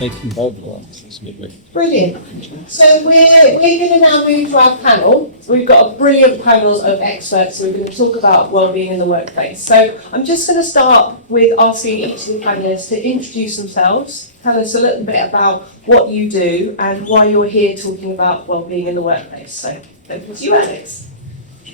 taking both ones. That's a good way. Brilliant. So we're going to now move to our panel. We've got a brilliant panel of experts who are going to talk about wellbeing in the workplace. So I'm just going to start with asking each of the panelists to introduce themselves, tell us a little bit about what you do and why you're here talking about wellbeing in the workplace. So over to you, Alex.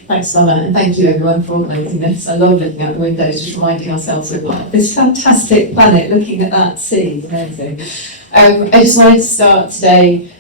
Thanks, Donna, and thank you everyone for organising this. I love looking out the windows, just reminding ourselves of this fantastic planet, looking at that sea. Amazing. I just wanted to start today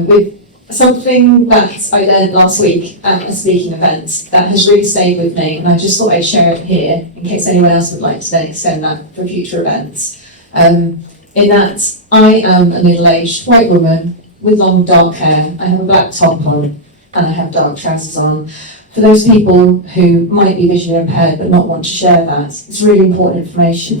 with something that I learned last week at a speaking event that has really stayed with me, and I just thought I'd share it here in case anyone else would like to then extend that for future events. In that I am a middle-aged white woman with long dark hair. I have a black top on and I have dark trousers on. For those people who might be visually impaired but not want to share that, it's really important information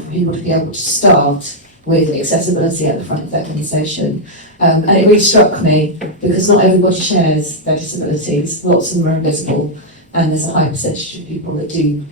for people to be able to start with accessibility at the front of their conversation. And it really struck me because not everybody shares their disabilities. Lots of them are invisible, and there's a high percentage of people that do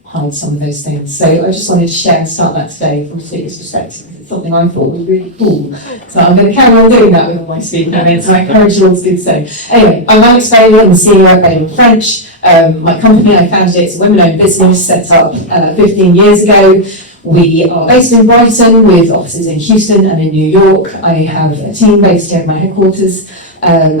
hide some of those things. So I just wanted to share and start that today from a speaker's perspective, because it's something I thought was really cool. So I'm going to carry on doing that with all my speaking events, so I encourage you all to do the same. Anyway, I'm Alex Bailey, I'm the CEO at Wellbeing French. My company, I founded it, it's a women-owned business set up 15 years ago. We are based in Brighton with offices in Houston and in New York. I have a team based here at my headquarters, and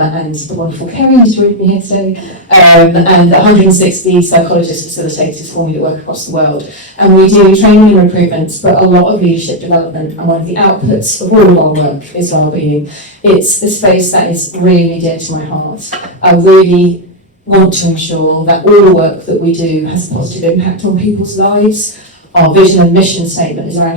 the wonderful Kerry who's joined me here today, and 160 psychologists, facilitators for me that work across the world. And we do training and recruitment, but a lot of leadership development, and one of the outputs of all of our work is wellbeing. It's a space that is really dear to my heart. I really want to ensure that all the work that we do has a positive impact on people's lives. Our vision and mission statement is around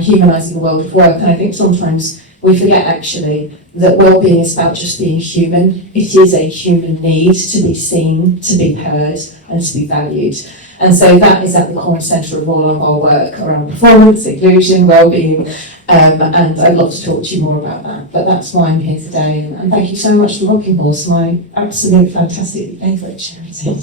humanising the world of work, and I think sometimes we forget actually that wellbeing is about just being human. It is a human need to be seen, to be heard, and to be valued. And so that is at the core and centre of all of our work around performance, inclusion, wellbeing, and I'd love to talk to you more about that. But that's why I'm here today, and thank you so much to Rockinghorse, my absolute fantastic favourite charity to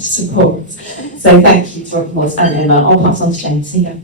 support. So thank you to Rockinghorse and Emma. I'll pass on to James. Here you go.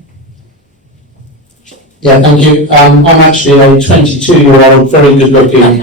Yeah, thank you. I'm actually a 22-year-old, very good-looking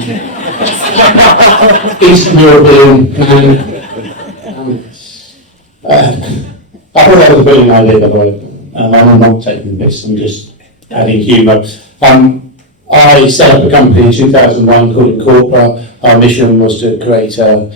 Eastern European man. I thought that was a brilliant idea, by the way. I'm not taking this, I'm just adding humour. I set up a company in 2001 called Incorpora. Our mission was to create a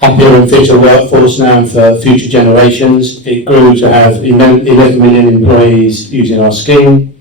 happier and fitter workforce now for future generations. It grew to have 11 million employees using our scheme.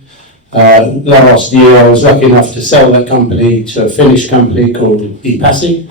Last year I was lucky enough to sell that company to a Finnish company called ePassi,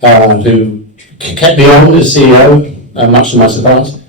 who kept me on as CEO, much to my surprise.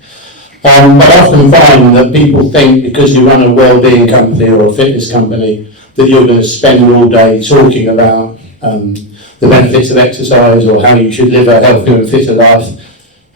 But I often find that people think because you run a wellbeing company or a fitness company that you're going to spend all day talking about the benefits of exercise or how you should live a healthier and fitter life.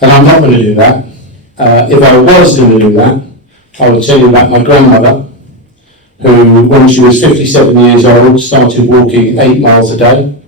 And I'm not going to do that. If I was going to do that, I would tell you about my grandmother, who, when she was 57 years old, started walking 8 miles a day.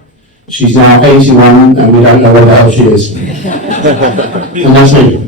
She's now 81 and we don't know where the hell she is. And that's me.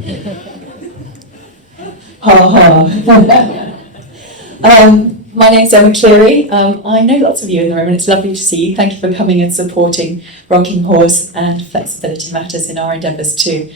My name's Emma Cleary. I know lots of you in the room, and it's lovely to see you. Thank you for coming and supporting Rockinghorse and Flexibility Matters in our endeavours to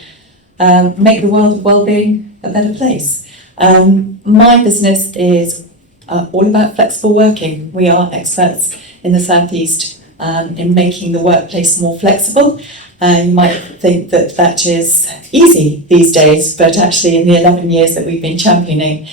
make the world of wellbeing a better place. My business is all about flexible working. We are experts in the Southeast in making the workplace more flexible. You might think that that is easy these days, but actually in the 11 years that we've been championing,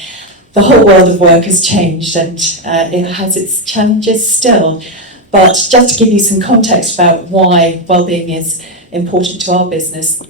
the whole world of work has changed, and it has its challenges still. But just to give you some context about why wellbeing is important to our business,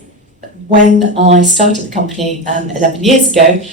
when I started the company 11 years ago,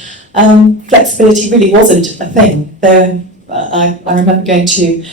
flexibility really wasn't a thing. I remember going to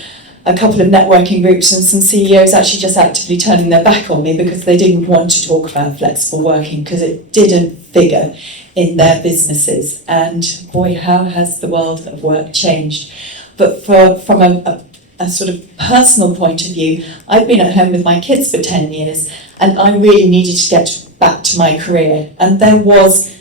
a couple of networking groups and some CEOs actually just actively turning their back on me because they didn't want to talk about flexible working because it didn't figure in their businesses. And boy, how has the world of work changed. But from a sort of personal point of view, I've been at home with my kids for 10 years and I really needed to get back to my career. And there was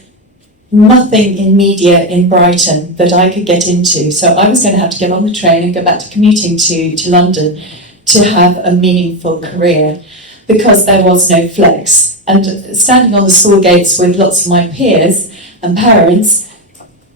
nothing in media in Brighton that I could get into. So I was going to have to get on the train and go back to commuting to London to have a meaningful career because there was no flex. And standing on the school gates with lots of my peers and parents,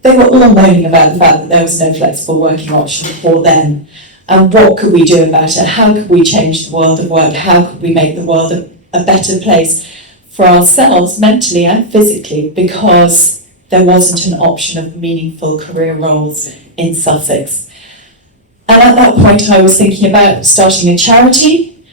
they were all moaning about the fact that there was no flexible working option for them. And what could we do about it? How could we change the world of work? How could we make the world a better place for ourselves, mentally and physically, because there wasn't an option of meaningful career roles in Sussex. And at that point I was thinking about starting a charity,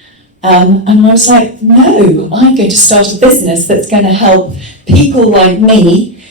and I was like, no, I'm going to start a business that's going to help people like me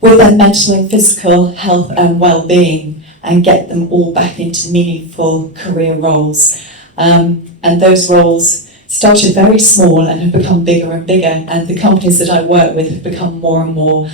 with their mental and physical health and well-being and get them all back into meaningful career roles. And those roles started very small and have become bigger and bigger, and the companies that I work with have become more and more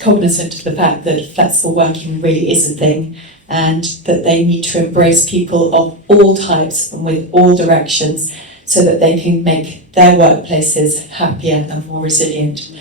cognizant of the fact that flexible working really is a thing, and that they need to embrace people of all types and with all directions so that they can make their workplaces happier and more resilient.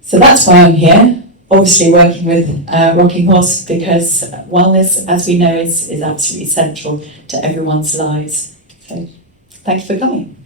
So that's why I'm here, obviously working with Rockinghorse, because wellness, as we know, is absolutely central to everyone's lives. So thank you for coming.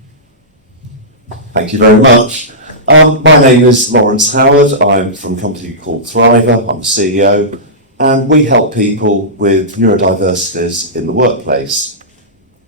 Thank you very much. My name is Lawrence Howard. I'm from a company called Thriver. I'm the CEO, and we help people with neurodiversities in the workplace.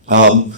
And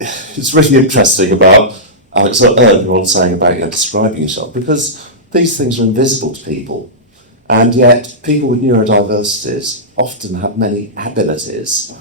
it's really interesting about Alex earlier on saying about describing yourself, because these things are invisible to people, and yet people with neurodiversities often have many abilities.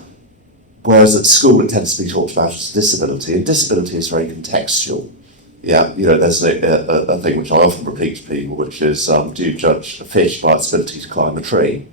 Whereas at school it tends to be talked about as disability, and disability is very contextual. Yeah, there's a thing which I often repeat to people, which is, do you judge a fish by its ability to climb a tree?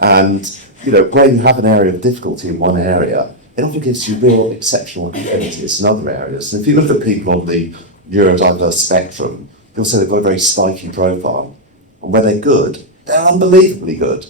And, when you have an area of difficulty in one area, it often gives you real exceptional abilities in other areas. And if you look at people on the neurodiverse spectrum, you'll say they've got a very spiky profile. And when they're good, they're unbelievably good.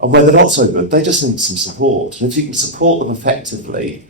And when they're not so good, they just need some support. And if you can support them effectively,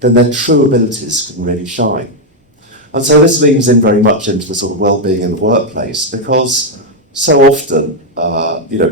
then their true abilities can really shine. And so this leans in very much into the sort of well-being in the workplace, because so often,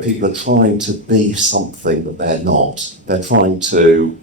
people are trying to be something that they're not. They're trying to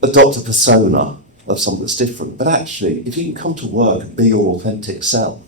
adopt a persona of something that's different. But actually, if you can come to work and be your authentic self,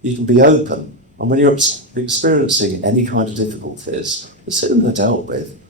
you can be open. And when you're experiencing any kind of difficulties, the sooner they're dealt with,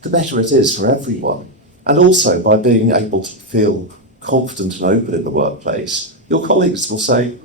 the better it is for everyone. And also, by being able to feel confident and open in the workplace, your colleagues will say,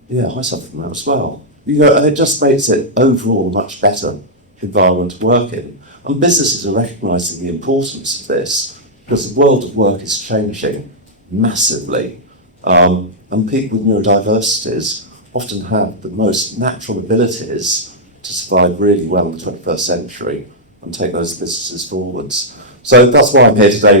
yeah, I suffer from that as well. And it just makes it overall a much better environment to work in. And businesses are recognising the importance of this, because the world of work is changing massively. And people with neurodiversities often have the most natural abilities to survive really well in the 21st century and take those businesses forwards. So that's why I'm here today,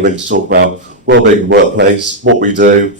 really, to talk about wellbeing in the workplace, what we do,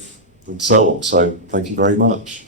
and so on. So thank you very much.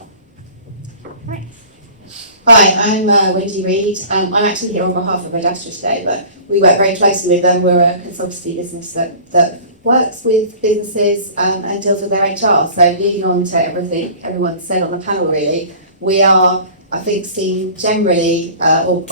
Hi, I'm Wendy Reid. I'm actually here on behalf of Medalist today, but we work very closely with them. We're a consultancy business that works with businesses and deals with their HR. So leading on to everything everyone said on the panel, really, we are, I think, seen generally or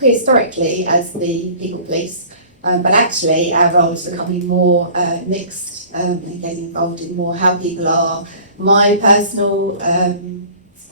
prehistorically as the people police, but actually our role is becoming more mixed and getting involved in more how people are. My personal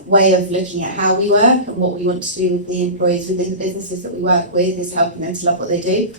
way of looking at how we work and what we want to do with the employees within the businesses that we work with is helping them to love what they do.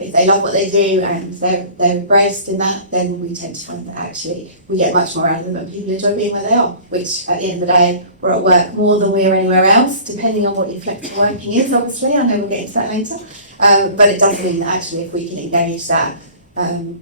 If they love what they do and they're embraced in that, then we tend to find that actually we get much more out of them and people enjoy being where they are, which at the end of the day, we're at work more than we're anywhere else, depending on what your flexible working is, obviously. I know we'll get into that later. But it does mean that actually if we can engage that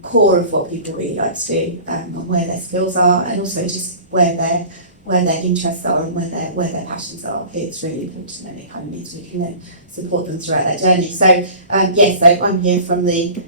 core of what people really like to do and where their skills are, and also just where their interests are and where their passions are, it's really important, and it kind of means we can then support them throughout their journey. So so I'm here from the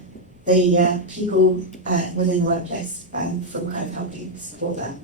people within the workplace from kind of helping support that.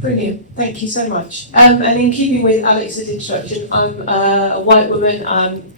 Brilliant, thank you so much. And in keeping with Alex's introduction, I'm a white woman, I'm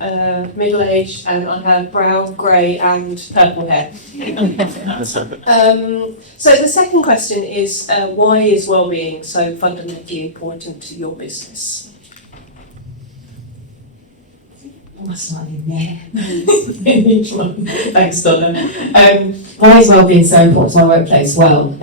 middle-aged, and I have brown, grey and purple hair. So the second question is, why is wellbeing so fundamentally important to your business? That's not in there. Thanks, Donna. Why is wellbeing so important to my workplace? Well,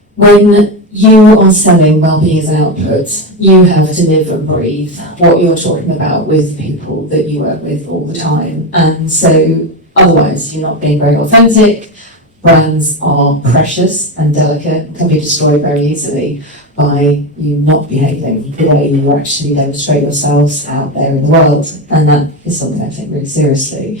when you are selling wellbeing as an output, you have to live and breathe what you're talking about with people that you work with all the time. And so otherwise you're not being very authentic. Brands are precious and delicate and can be destroyed very easily by you not behaving the way you actually demonstrate yourselves out there in the world. And that is something I take really seriously.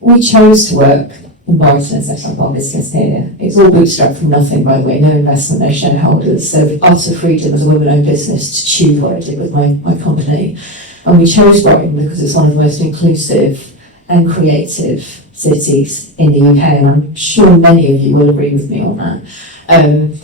We chose to work in Brighton and set up our business here. It's all bootstrapped from nothing, by the way, no investment, no shareholders. So utter freedom as a women-owned business to choose what I did with my company. And we chose Brighton because it's one of the most inclusive and creative cities in the UK, and I'm sure many of you will agree with me on that. I've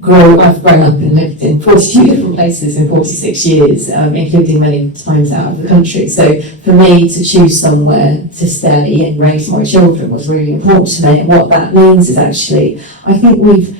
grown up and lived in 42 different places in 46 years, including many times out of the country. So for me to choose somewhere to stay and raise my children was really important to me. And what that means is actually, I think we've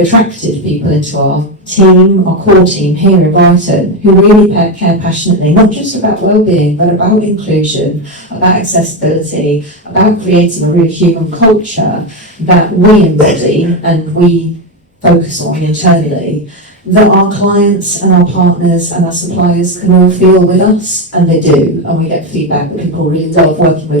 attracted people into our team, our core team here in Brighton, who really care passionately, not just about wellbeing, but about inclusion, about accessibility, about creating a really human culture that we embody and we focus on internally, that our clients and our partners and our suppliers can all feel with us, and they do, and we get feedback that people really love working with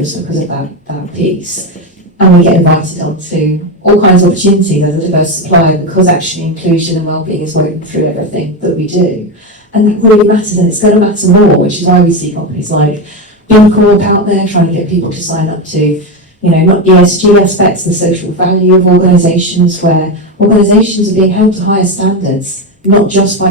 us because of that piece. And we get invited onto all kinds of opportunities as a diverse supplier because actually inclusion and wellbeing is woven through everything that we do. And that really matters, and it's going to matter more, which is why we see companies like B Corp out there trying to get people to sign up to, not ESG aspects, the social value of organisations, where organisations are being held to higher standards, not just by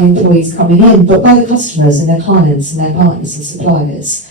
employees coming in, but by the customers and their clients and their partners and suppliers.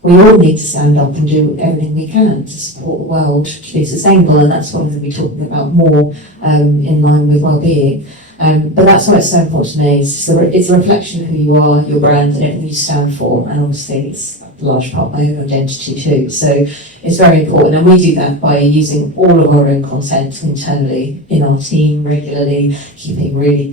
We all need to stand up and do everything we can to support the world to be sustainable, and that's what I'm going to be talking about more in line with wellbeing. But that's why it's so important to me. It's a reflection of who you are, your brand, and everything you stand for, and obviously it's a large part of my own identity too. So it's very important, and we do that by using all of our own content internally in our team regularly, keeping really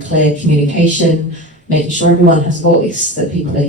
clear communication, making sure everyone has a voice, that people are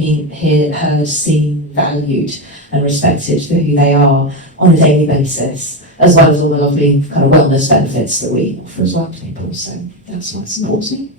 heard, seen, valued and respected for who they are on a daily basis, as well as all the lovely kind of wellness benefits that we offer as well to people. So that's why it's important.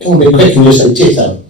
Can we be quick and just say ditto?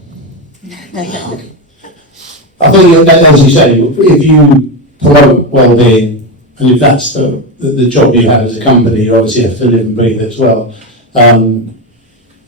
I think that, as you say, if you promote wellbeing, and if that's the job you have as a company, you obviously have to live and breathe as well. And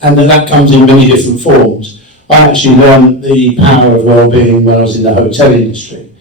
that comes in many different forms. I actually learned the power of wellbeing when I was in the hotel industry.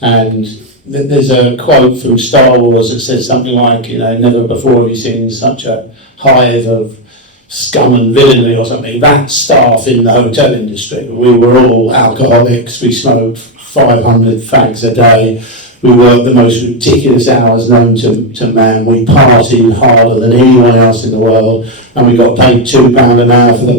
And there's a quote from Star Wars that says something like, never before have you seen such a hive of scum and villainy or something. That staff in the hotel industry, we were all alcoholics, we smoked 500 fags a day. We worked the most ridiculous hours known to man. We partied harder than anyone else in the world, and we got paid £2 an hour for the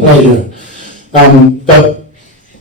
pleasure. But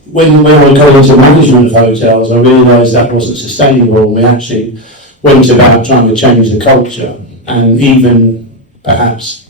when we were going into management of hotels, I realised that wasn't sustainable, and we actually went about trying to change the culture, and even perhaps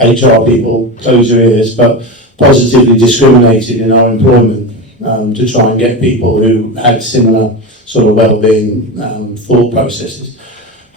HR people, close your ears, but positively discriminated in our employment to try and get people who had similar sort of wellbeing thought processes.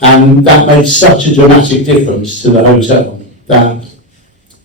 And that made such a dramatic difference to the hotel that,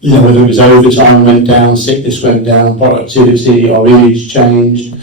whether it was overtime went down, sickness went down, productivity, our image changed,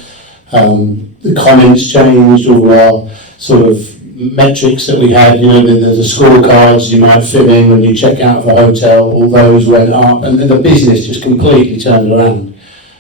the comments changed, all our sort of metrics that we had, the scorecards you might fill in when you check out of a hotel, all those went up, and then the business just completely turned around.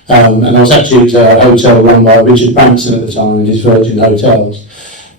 And it was a hotel run by Richard Branson at the time and his Virgin Hotels.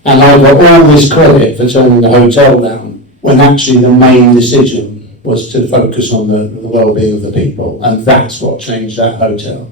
And I got all this credit for turning the hotel around, when actually the main decision was to focus on the well-being of the people. And that's what changed that hotel.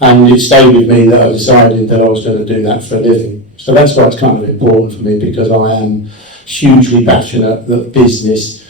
And it stayed with me that I decided that I was going to do that for a living. So that's why it's kind of important for me, because I am hugely passionate that businesses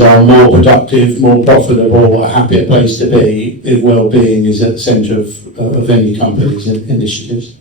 are more productive, more profitable, a happier place to be if well-being is at the centre of any company's initiatives.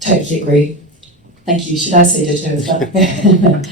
Totally agree. Thank you. Should I say ditto as well?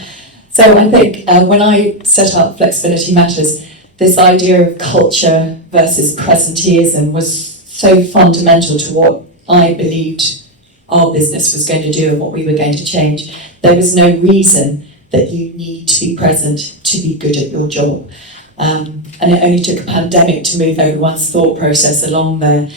So I think when I set up Flexibility Matters, this idea of culture versus presenteeism was so fundamental to what I believed our business was going to do and what we were going to change. There was no reason that you need to be present to be good at your job. And it only took a pandemic to move everyone's thought process along there.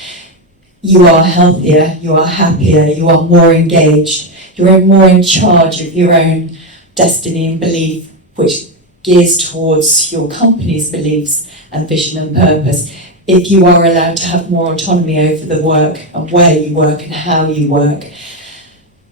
You are healthier, you are happier, you are more engaged, you're more in charge of your own destiny and belief, which gears towards your company's beliefs and vision and purpose. If you are allowed to have more autonomy over the work and where you work and how you work.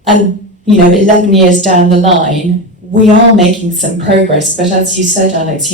And, 11 years down the line, we are making some progress, but as you said, Alex,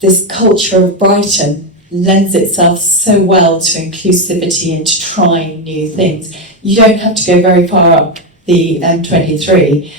this culture of Brighton lends itself so well to inclusivity and to trying new things. You don't have to go very far up the M23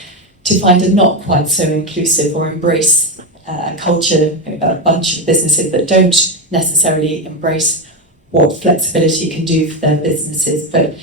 to find a not quite so inclusive or embrace a culture, a bunch of businesses that don't necessarily embrace what flexibility can do for their businesses. But,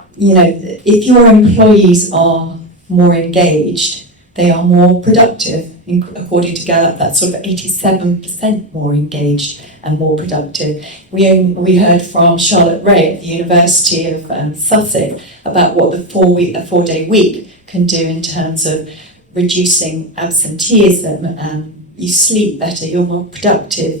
if your employees are more engaged, they are more productive. According to Gallup, that's sort of 87% more engaged and more productive. We heard from Charlotte Ray at the University of Sussex about what the 4-day week can do in terms of reducing absenteeism. You sleep better, you're more productive,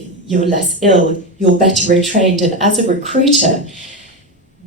you're less ill, you're better retrained. And as a recruiter,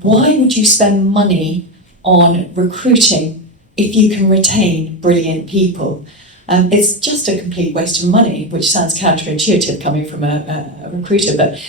why would you spend money on recruiting if you can retain brilliant people? It's just a complete waste of money, which sounds counterintuitive coming from a recruiter, but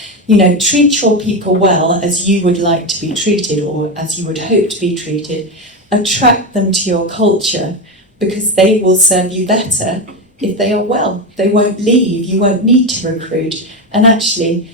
treat your people well as you would like to be treated or as you would hope to be treated. Attract them to your culture because they will serve you better if they are well. They won't leave, you won't need to recruit. And actually,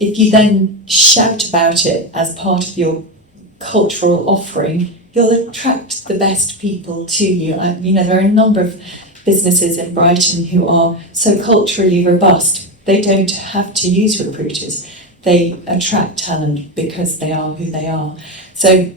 if you then shout about it as part of your cultural offering, you'll attract the best people to you. There are a number of businesses in Brighton who are so culturally robust, they don't have to use recruiters. They attract talent because they are who they are. So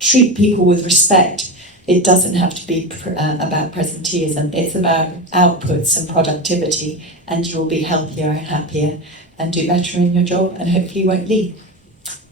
treat people with respect. It doesn't have to be about presenteeism. It's about outputs and productivity, and you'll be healthier and happier and do better in your job and hopefully you won't leave.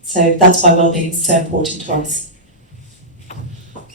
So that's why wellbeing is so important to us.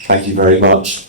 Thank you very much.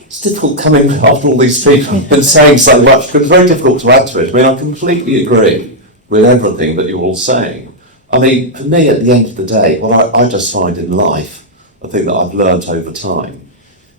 It's difficult coming after all these people and saying so much, because it's very difficult to add to it. I completely agree with everything that you're all saying. For me, at the end of the day, what I just find in life, a thing that I've learnt over time,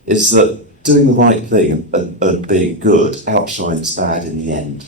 is that doing the right thing and being good outshines bad in the end.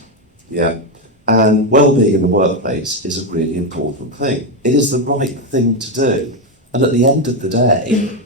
Yeah. And well-being in the workplace is a really important thing. It is the right thing to do. And at the end of the day,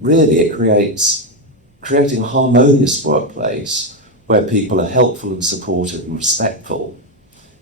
really it creating a harmonious workplace where people are helpful and supportive and respectful.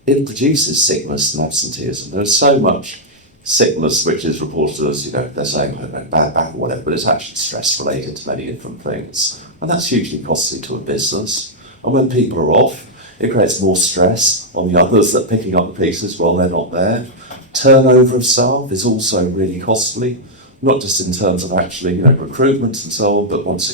It reduces sickness and absenteeism. There's so much sickness which is reported as, they're saying bad back or whatever, but it's actually stress related to many different things. And that's hugely costly to a business. And when people are off, it creates more stress on the others that are picking up the pieces while they're not there. Turnover of staff is also really costly, not just in terms of actually, recruitment and so on, but once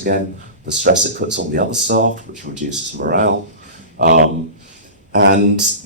again, the stress it puts on the other staff, which reduces morale. And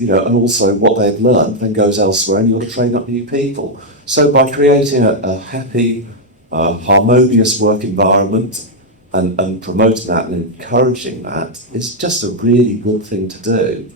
also what they've learned then goes elsewhere and you've got to train up new people. So by creating a happy, harmonious work environment and promoting that and encouraging that is just a really good thing to do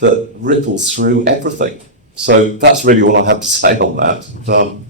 that ripples through everything. So that's really all I have to say on that. And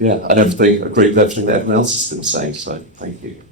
agree with everything that everyone else has been saying, so thank you.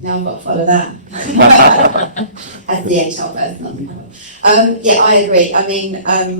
Now I've got to follow that. As the HR person. I agree.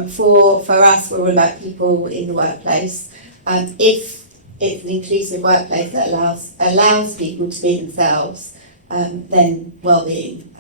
For us, we're all about people in the workplace. If it's an inclusive workplace that allows people to be themselves, then well-being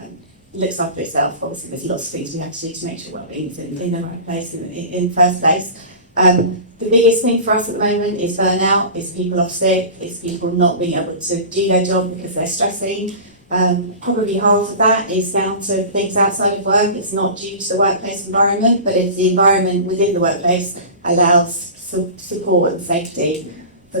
looks after itself. Obviously, there's lots of things we have to do to make sure well-being is in the right place in the first place. The biggest thing for us at the moment is burnout, is people off sick, is people not being able to do their job because they're stressing. Probably half of that is down to things outside of work. It's not due to the workplace environment, but if the environment within the workplace allows support and safety for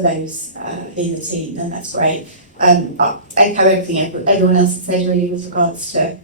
those in the team, then that's great. I echo everything everyone else has said really with regards to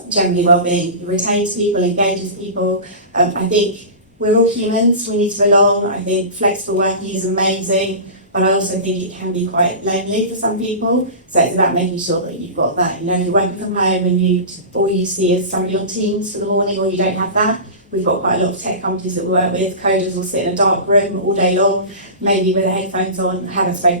generally wellbeing retains people, engages people. I think we're all humans, we need to belong. I think flexible working is amazing, but I also think it can be quite lonely for some people. So it's about making sure that you've got that. You know, you're working from home and all you see is somebody on Teams for the morning, or you don't have that. We've got quite a lot of tech companies that we work with. Coders will sit in a dark room all day long, maybe with their headphones on, haven't spoken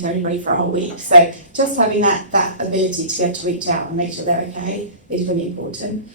to anybody for a whole week. So just having that ability to be able to reach out and make sure they're okay is really important.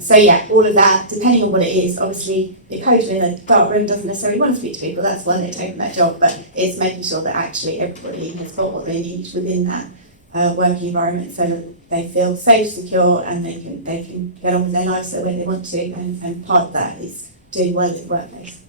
So yeah, all of that, depending on what it is, obviously the coder in a dark room doesn't necessarily want to speak to people, that's why they're taking that job, but it's making sure that actually everybody has got what they need within that working environment so that they feel safe, secure, and they can get on with their lives the way they want to, and part of that is doing well in the workplace.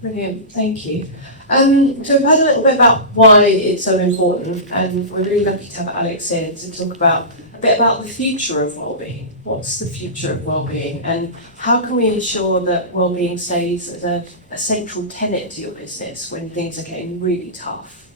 Brilliant, thank you. So we've heard a little bit about why it's so important, and we're really lucky to have Alex here to talk about a bit about the future of wellbeing. What's the future of wellbeing, and how can we ensure that wellbeing stays as a central tenet to your business when things are getting really tough?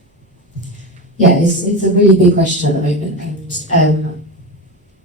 Yeah, it's a really big question at the moment, and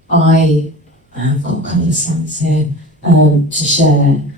I have got a couple of slides here to share,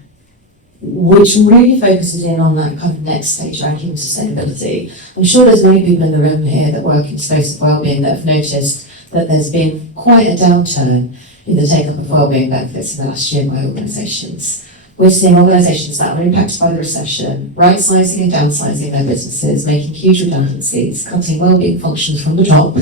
which really focuses in on that kind of next stage ranking of sustainability. I'm sure there's many people in the room here that work in space of wellbeing that have noticed that there's been quite a downturn in the take-up of wellbeing benefits in the last year by organisations. We're seeing organisations that are impacted by the recession, right-sizing and downsizing their businesses, making huge redundancies, cutting wellbeing functions from the top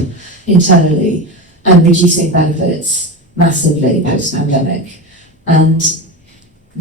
internally, and reducing benefits massively post-pandemic. And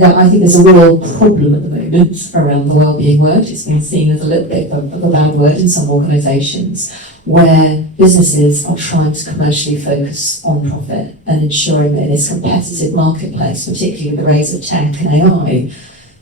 I think there's a real problem at the moment around the wellbeing word. It's been seen as a little bit of a bad word in some organisations, where businesses are trying to commercially focus on profit and ensuring that in this competitive marketplace, particularly with the rise of tech and AI,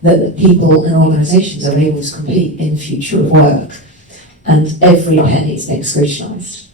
that people and organisations are able to compete in the future of work, and every penny is being scrutinised.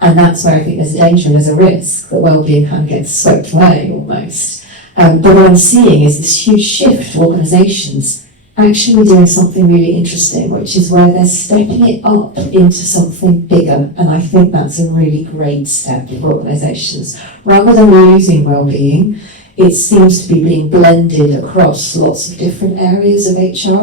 And that's where I think there's a danger and there's a risk that wellbeing kind of gets swept away almost. But what I'm seeing is this huge shift to organisations actually doing something really interesting, which is where they're stepping it up into something bigger. And I think that's a really great step for organisations. Rather than losing wellbeing, it seems to be being blended across lots of different areas of HR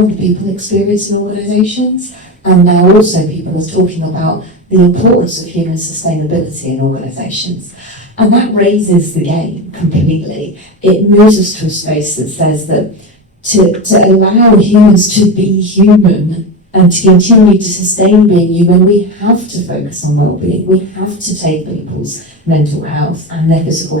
and people experience in organisations. And now also people are talking about the importance of human sustainability in organisations. And that raises the game completely. It moves us to a space that says that to allow humans to be human and to continue to sustain being human, we have to focus on well-being. We have to take people's mental health and their physical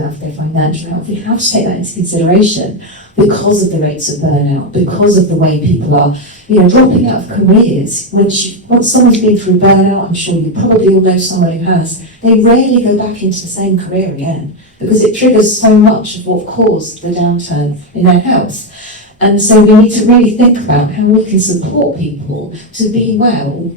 health, their financial health. We have to take that into consideration because of the rates of burnout, because of the way people are, dropping out of careers. Once someone's been through burnout, I'm sure you probably all know someone who has, they rarely go back into the same career again because it triggers so much of what caused the downturn in their health. And so we need to really think about how we can support people to be well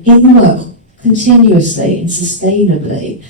in work continuously and sustainably,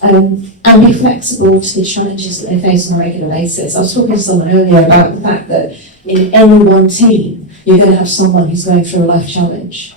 and be flexible to the challenges that they face on a regular basis. I was talking to someone earlier about the fact that in any one team, you're going to have someone who's going through a life challenge.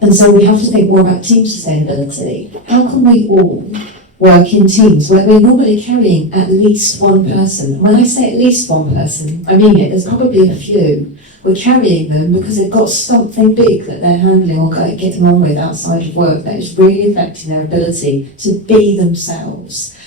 And so we have to think more about team sustainability. How can we all work in teams where we're normally carrying at least one person? When I say at least one person, I mean it. There's probably a few. We're carrying them because they've got something big that they're handling or getting on with outside of work that is really affecting their ability to be themselves.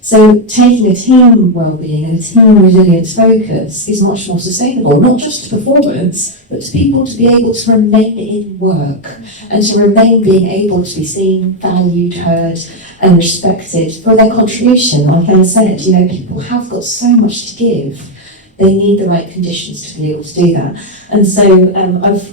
So taking a team wellbeing and a team resilience focus is much more sustainable, not just to performance, but to people to be able to remain in work and to remain being able to be seen, valued, heard and respected for their contribution. Like I said, people have got so much to give. They need the right conditions to be able to do that. And so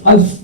I've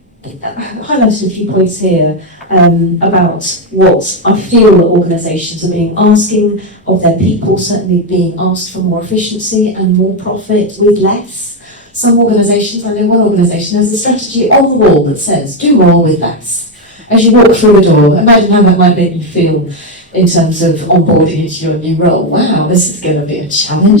highlighted a few points here about what I feel that organisations are asking of their people, certainly being asked for more efficiency and more profit with less. Some organisations, I know one organisation has a strategy on the wall that says, do more with less. As you walk through the door, imagine how that might make you feel in terms of onboarding into your new role. Wow, this is going to be a challenge,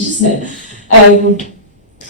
isn't it?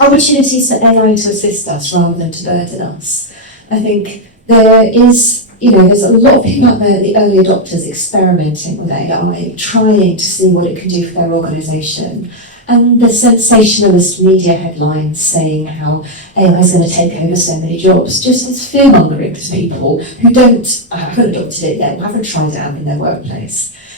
Opportunities for AI to assist us rather than to burden us. I think there is, there's a lot of people out there, the early adopters, experimenting with AI, trying to see what it can do for their organisation. And the sensationalist media headlines saying how AI is going to take over so many jobs, just as fear-mongering to people who haven't adopted it yet, or haven't tried it out in their workplace.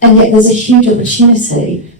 And yet there's a huge opportunity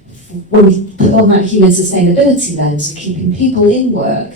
when we put on that human sustainability lens of keeping people in work,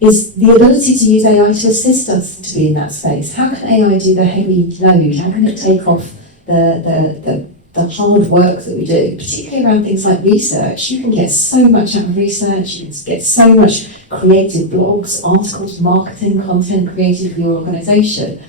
is the ability to use AI to assist us to be in that space. How can AI do the heavy load? How can it take off the hard work that we do, particularly around things like research? You can get so much out of research, you can get so much creative blogs, articles, marketing, content created for your organisation.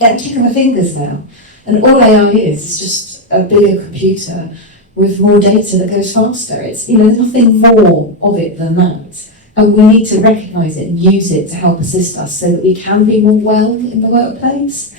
At a click of a fingers now. And all AI is just a bigger computer with more data that goes faster. It's, there's nothing more of it than that. And we need to recognise it and use it to help assist us so that we can be more well in the workplace.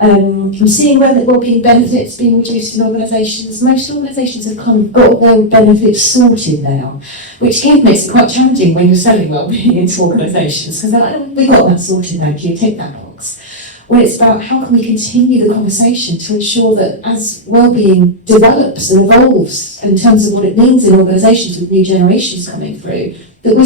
I'm seeing wellbeing benefits being reduced in organisations. Most organisations have kind of got their benefits sorted now, which again makes it quite challenging when you're selling wellbeing into organisations, because they're like, oh, we got that sorted, thank you, take that box. Well, it's about how can we continue the conversation to ensure that as wellbeing develops and evolves in terms of what it means in organisations with new generations coming through, that we're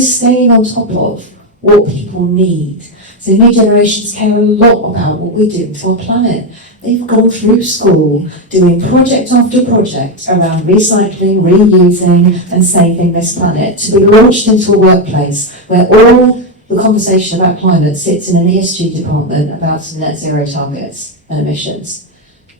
staying on top of what people need. So new generations care a lot about what we do to our planet. They've gone through school doing project after project around recycling, reusing and saving this planet, to be launched into a workplace where all the conversation about climate sits in an ESG department about some net zero targets and emissions.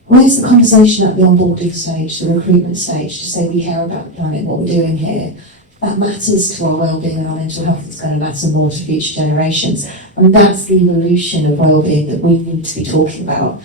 Where's the conversation at the onboarding stage, the recruitment stage, to say we care about the planet, what we're doing here? That matters to our wellbeing and our mental health. It's going to matter more to future generations. And that's the evolution of wellbeing that we need to be talking about.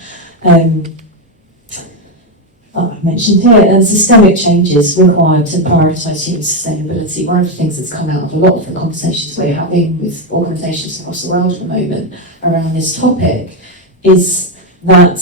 I mentioned here, and systemic changes required to prioritise human sustainability. One of the things that's come out of a lot of the conversations we're having with organisations across the world at the moment around this topic is that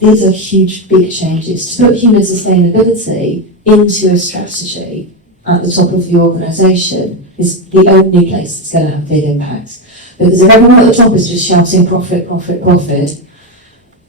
these are huge, big changes. To put human sustainability into a strategy at the top of the organisation is the only place that's going to have big impact. Because if everyone at the top is just shouting profit, profit, profit,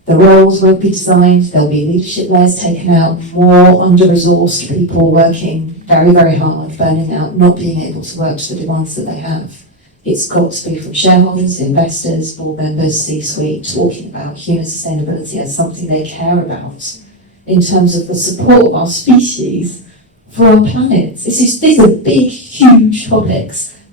the roles won't be designed, there'll be leadership layers taken out, more under-resourced people working very, very hard, burning out, not being able to work to the demands that they have. It's got to be from shareholders, investors, board members, C-suite, talking about human sustainability as something they care about in terms of the support of our species for our planet. These are big, huge topics,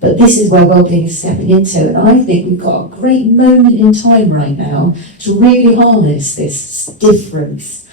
but this is where wellbeing is stepping into, and I think we've got a great moment in time right now to really harness this difference.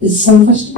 Is some question?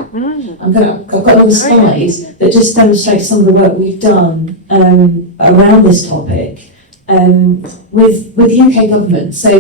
I've got another slide that just demonstrates some of the work we've done around this topic with the UK government. So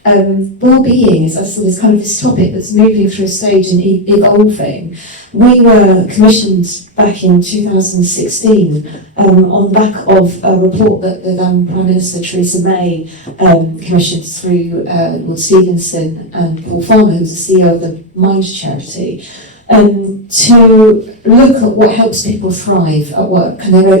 wellbeing is kind of this topic that's moving through a stage and evolving. We were commissioned back in 2016 on the back of a report that the then Prime Minister Theresa May commissioned through Lord Stevenson and Paul Farmer, who's the CEO of the Mind charity, to look at what helps people thrive at work. And they wrote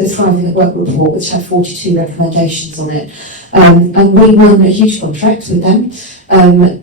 the Thriving at Work report, which had 42 recommendations on it. And we won a huge contract with them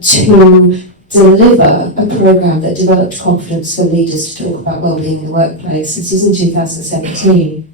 to deliver a programme that developed confidence for leaders to talk about wellbeing in the workplace. This was in 2017.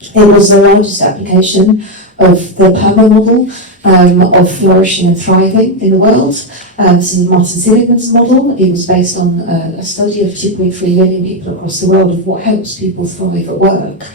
It was the largest application of the PAMA model of flourishing and thriving in the world. This is Martin Seligman's model. It was based on a study of 2.3 million people across the world of what helps people thrive at work.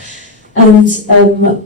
And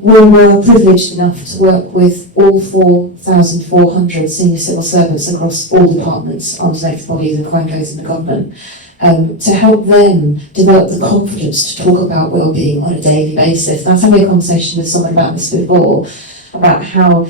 we were privileged enough to work with all 4,400 senior civil servants across all departments, arms length bodies and crime codes in the government, to help them develop the confidence to talk about wellbeing on a daily basis. I was having a conversation with someone about this before, about how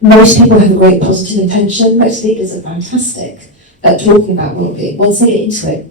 most people have a great positive intention, most leaders are fantastic at talking about wellbeing once they get into it.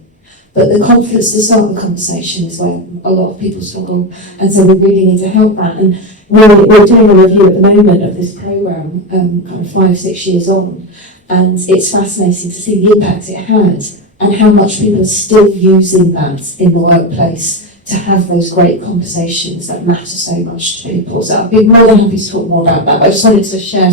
But the confidence to start the conversation is where a lot of people struggle, and so we really need to help that. And we're doing a review at the moment of this programme, kind of 5-6 years on, and it's fascinating to see the impact it had and how much people are still using that in the workplace to have those great conversations that matter so much to people. So I'd be more than happy to talk more about that. But I just wanted to share a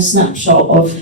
snapshot of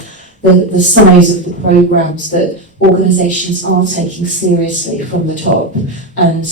the size of the programmes that organisations are taking seriously from the top. And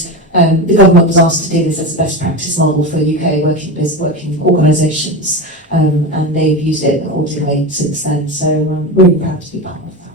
the government was asked to do this as a best practice model for UK working organisations, and they've used it accordingly since then. So I'm really proud to be part of that.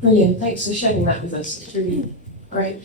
Brilliant, thanks for sharing that with us. It's really great.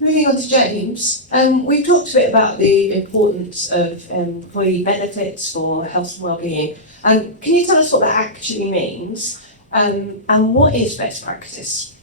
Moving on to James, we've talked a bit about the importance of employee benefits for health and wellbeing. Can you tell us what that actually means, and what is best practice?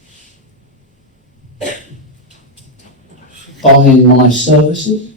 Buying my services.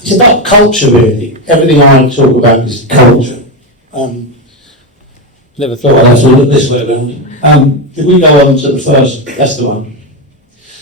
It's about culture, really. Everything I talk about is culture. Never thought I'd sort of this way around. If we go on to the first, that's the one.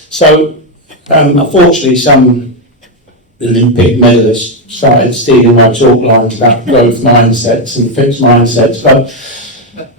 So, unfortunately, some Olympic medalists started stealing my talk lines about growth mindsets and fixed mindsets, but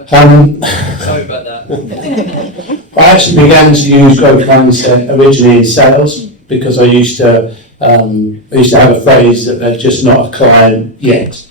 Sorry about that. I actually began to use growth mindset originally in sales because I used to have a phrase that they're just not a client yet.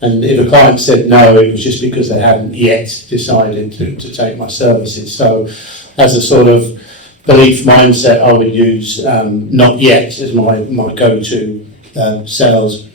And if a client said no, it was just because they hadn't yet decided to take my services. So as a sort of belief mindset, I would use not yet as my go-to sales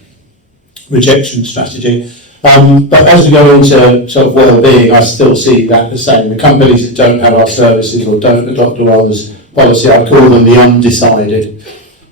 rejection strategy. But as we go into sort of wellbeing, I still see that the same. The companies that don't have our services or don't adopt a wellness policy, I call them the undecided.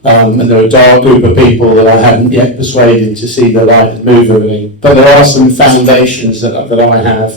And they're a dark group of people that I haven't yet persuaded to see the light and move everything. But there are some foundations that I have,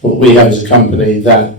what we have as a company, that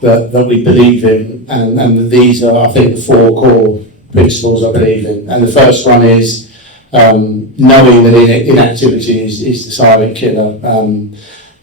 we believe in, and these are, I think, the 4 core principles I believe in. And the first one is knowing that inactivity is the silent killer.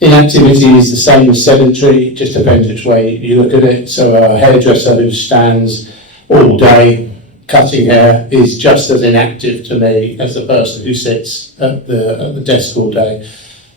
Inactivity is the same as sedentary, it just depends which way you look at it. So a hairdresser who stands all day cutting hair is just as inactive to me as the person who sits at the desk all day,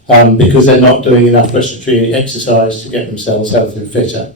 because they're not doing enough respiratory exercise to get themselves healthier and fitter.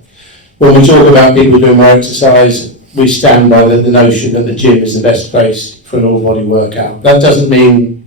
When we talk about people doing more exercise, we stand by the notion that the gym is the best place for an all-body workout. That doesn't mean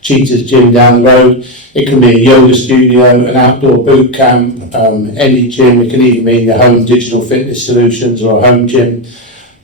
Cheetah's gym down the road. It can be a yoga studio, an outdoor boot camp, any gym. It can even mean your home digital fitness solutions or a home gym.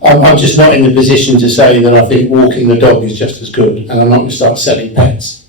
I'm just not in the position to say that I think walking the dog is just as good, and I'm not going to start selling pets.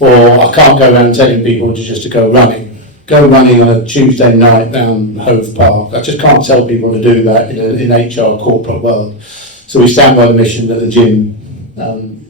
Or I can't go around telling people to go running. Go running on a Tuesday night down Hove Park. I just can't tell people to do that in HR corporate world. So we stand by the mission that the gym,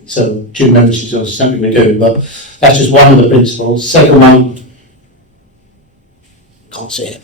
so gym membership is something we do, but that's just one of the principles. Second one, can't see it.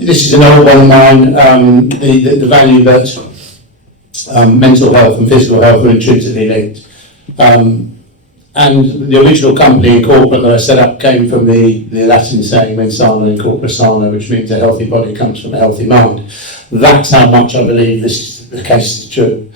This is an old one of mine, the value that mental health and physical health are intrinsically linked. And the original company in corporate that I set up came from the Latin saying mens sana in corpore sano, which means a healthy body comes from a healthy mind. That's how much I believe this is the case is true.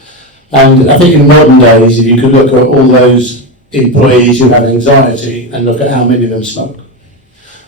And I think in modern days, if you could look at all those employees who have anxiety and look at how many of them smoke.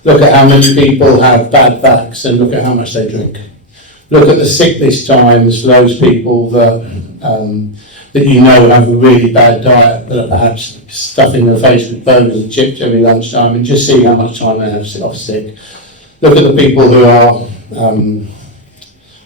Look at how many people have bad backs and look at how much they drink. Look at the sickness times for those people that you know have a really bad diet, that are perhaps stuffing their face with burgers and chips every lunchtime, and just see how much time they have off sick. Look at the people who are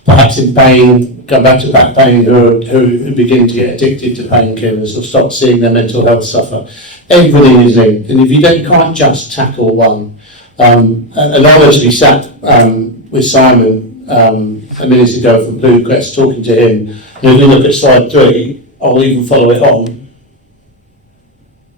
perhaps in pain, go back to back pain, who begin to get addicted to painkillers or stop seeing their mental health suffer. Everything is linked, and if you can't just tackle one. And I actually sat with Simon a minute ago from Bluecrest talking to him, and if we look at slide 3, I'll even follow it on,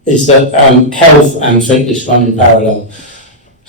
is that health and fitness run in parallel.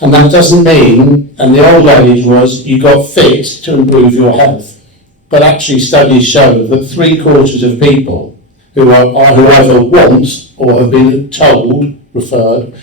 And that doesn't mean, and the old adage was, you got fit to improve your health. But actually studies show that 3/4 of people who either want or have been told, referred,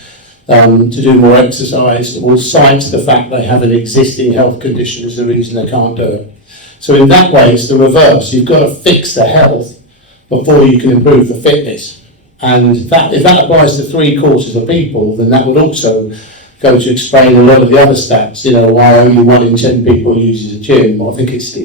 to do more exercise will cite the fact they have an existing health condition as the reason they can't do it. So in that way, it's the reverse. You've got to fix the health before you can improve the fitness. And if that applies to 3/4 of people, then that would also go to explain a lot of the other stats, why only 1 in 10 people uses a gym. I think it's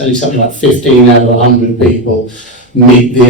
only something like 15 out of 100 people meet the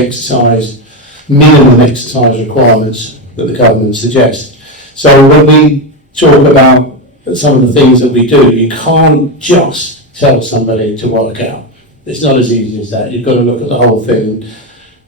minimum exercise requirements that the government suggests. So when we talk about some of the things that we do, you can't just tell somebody to work out. It's not as easy as that. You've got to look at the whole thing. I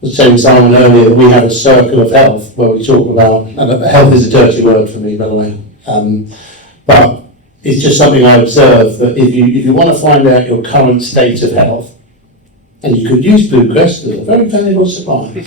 was telling Simon earlier that we have a circle of health where we talk about, and health is a dirty word for me, by the way, but it's just something I observe, that if you want to find out your current state of health, and you could use Blue Crest as a very valuable supply,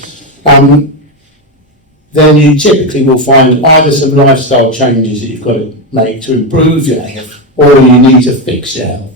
then you typically will find either some lifestyle changes that you've got to make to improve your health, or you need to fix your health.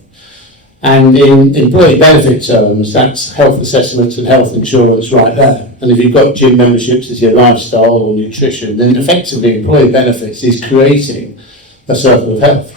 And in employee benefit terms, that's health assessments and health insurance right there. And if you've got gym memberships as your lifestyle or nutrition, then effectively employee benefits is creating a circle of health,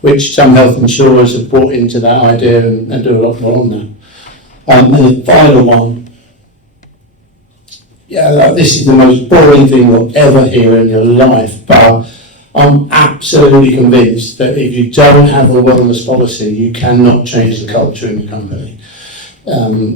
which some health insurers have brought into that idea and do a lot more on that. And the final one, this is the most boring thing you'll ever hear in your life, but I'm absolutely convinced that if you don't have a wellness policy, you cannot change the culture in the company.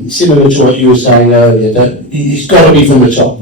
Similar to what you were saying earlier, that it's got to be from the top.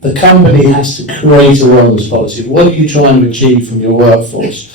The company has to create a wellness policy. What are you trying to achieve from your workforce?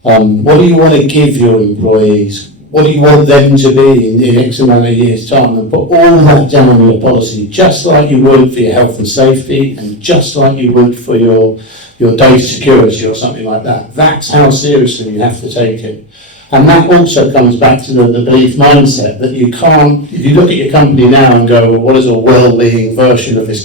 What do you want to give your employees? What do you want them to be in X amount of years' time? And put all that down in your policy, just like you would for your health and safety, and just like you would for your data security or something like that. That's how seriously you have to take it. And that also comes back to the belief mindset that you can't, if you look at your company now and go, well, what does a well-being version of this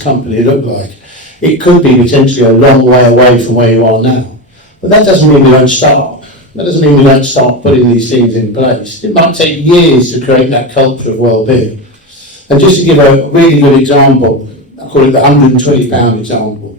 company look like? It could be potentially a long way away from where you are now. But that doesn't mean we don't start. That doesn't mean we don't start putting these things in place. It might take years to create that culture of well-being. And just to give a really good example, I call it the £120 example.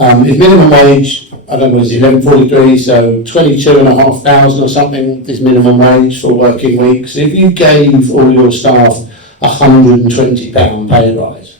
If minimum wage, I don't know, is it 11.43, so 22,500 or something is minimum wage for working weeks. If you gave all your staff £120 pay rise,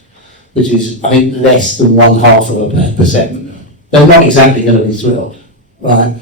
which is, I think, less than 0.5%, they're not exactly going to be thrilled, right?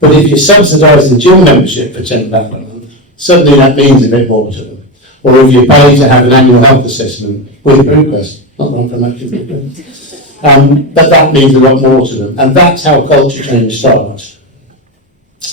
But if you subsidise the gym membership for £10 a month, suddenly that means a bit more to them. Or if you pay to have an annual health assessment with Blue Crest, not wrong promoting Blue Crest. But that means a lot more to them, and that's how culture change starts.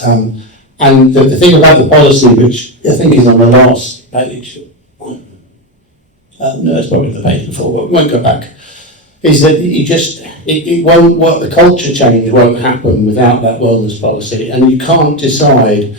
And the thing about the policy, which I think is on the last page, no, it's probably the page before, but we won't go back, is that it won't work, the culture change won't happen without that wellness policy, and you can't decide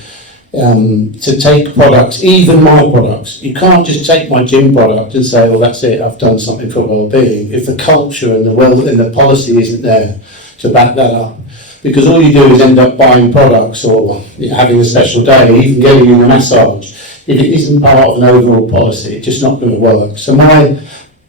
to take products, even my products. You can't just take my gym product and say, well, that's it, I've done something for well-being, if the culture and the policy isn't there to back that up. Because all you do is end up buying products or having a special day, even getting in a massage. If it isn't part of an overall policy, it's just not going to work. So my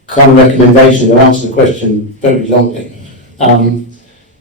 kind of recommendation, to answer the question very longly,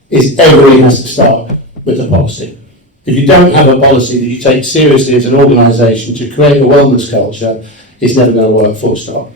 is everybody has to start with the policy. If you don't have a policy that you take seriously as an organisation to create a wellness culture, it's never going to work, full stop.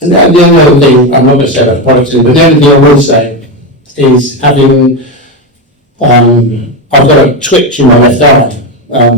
And the only other thing, I'm not going to say about productivity, but the only thing I will say is having, I've got a twitch in my left eye,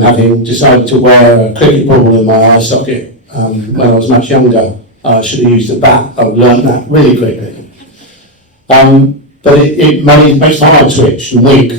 having decided to wear a cricket ball in my eye socket when I was much younger. I should have used a bat. I've learned that really quickly. But it makes my eye twitch and wink,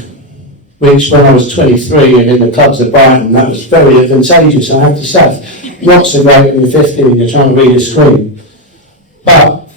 which when I was 23 and in the clubs at Brighton, that was very advantageous, I have to say. Not so great when you're 50 and you're trying to read a screen. But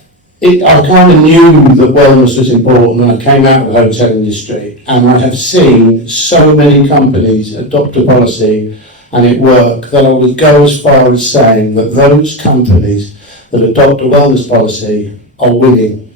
I kind of knew that wellness was important when I came out of the hotel industry, and I have seen so many companies adopt a policy and it work that I would go as far as saying that those companies that adopt a wellness policy are winning,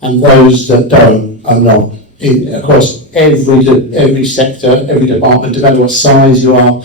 and those that don't are not. Across every sector, every department, depending on what size you are,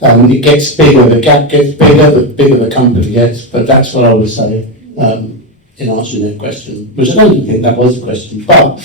it gets bigger, the gap gets bigger, the bigger the company gets, but that's what I would say in answering that question, which I don't think that was the question, but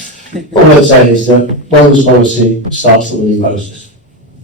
all I'd say is that wellness policy starts the winning post.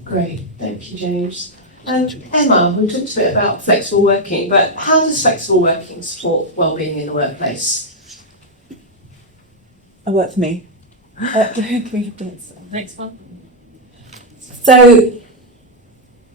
Great, thank you, James. And Emma, we talked a bit about flexible working, but how does flexible working support wellbeing in the workplace? It worked for me. Can we have this? Next one. So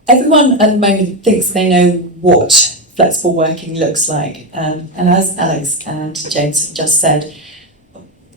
everyone at the moment thinks they know what flexible working looks like. And as Alex and James have just said,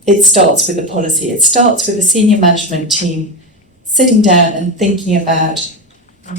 it starts with the policy. It starts with the senior management team sitting down and thinking about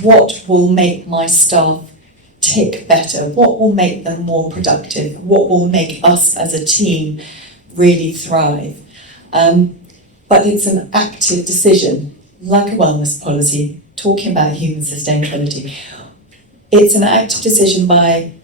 what will make my staff tick better, what will make them more productive, what will make us as a team really thrive. But it's an active decision, like a wellness policy, talking about human sustainability. It's an active decision by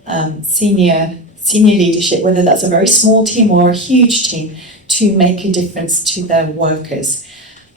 senior leadership, whether that's a very small team or a huge team, to make a difference to their workers.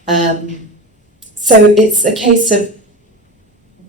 So it's a case of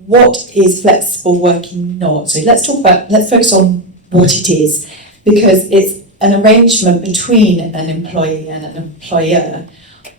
what is flexible working not. So let's focus on what it is, because it's an arrangement between an employee and an employer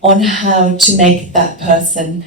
on how to make that person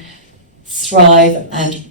thrive and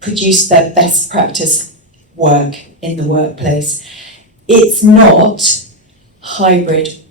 produce their best practice work in the workplace. It's not hybrid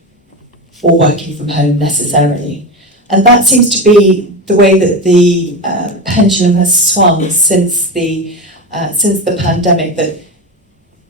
or working from home necessarily. And that seems to be the way that the pendulum has swung since the pandemic, that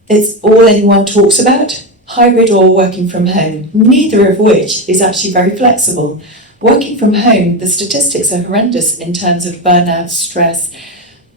it's all anyone talks about, hybrid or working from home, neither of which is actually very flexible. Working from home, the statistics are horrendous in terms of burnout, stress,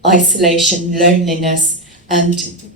isolation, loneliness, and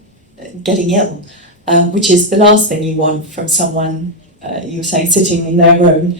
getting ill, which is the last thing you want from someone, you were saying, sitting in their room,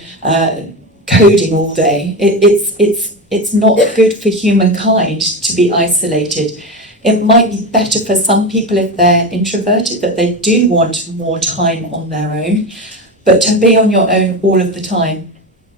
coding all day. It's not good for humankind to be isolated. It might be better for some people if they're introverted, that they do want more time on their own, but to be on your own all of the time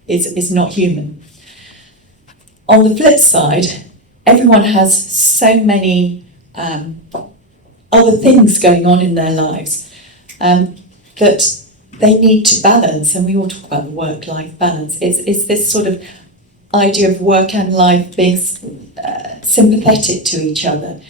is not human. On the flip side, everyone has so many other things going on in their lives that they need to balance, and we all talk about the work-life balance. It's this sort of idea of work and life being sympathetic to each other.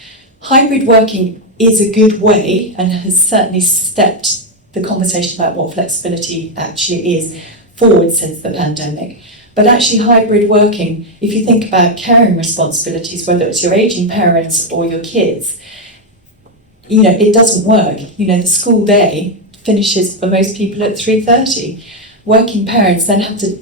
Hybrid working is a good way and has certainly stepped the conversation about what flexibility actually is forward since the pandemic. But actually hybrid working, if you think about caring responsibilities, whether it's your aging parents or your kids, it doesn't work. The school day finishes for most people at 3:30. Working parents then have to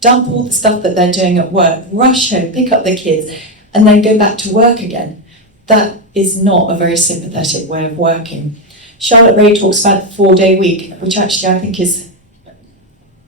dump all the stuff that they're doing at work, rush home, pick up their kids, and then go back to work again. That is not a very sympathetic way of working. Charlotte Ray talks about the 4-day week, which actually I think is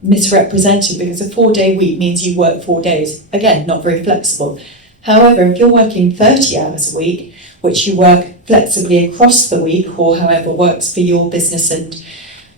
misrepresented, because a 4-day week means you work 4 days. Again, not very flexible. However, if you're working 30 hours a week, which you work flexibly across the week or however works for your business, and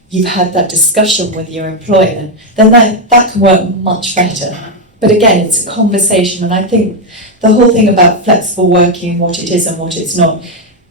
you've had that discussion with your employer, then that can work much better. But again, it's a conversation, and I think the whole thing about flexible working, what it is and what it's not,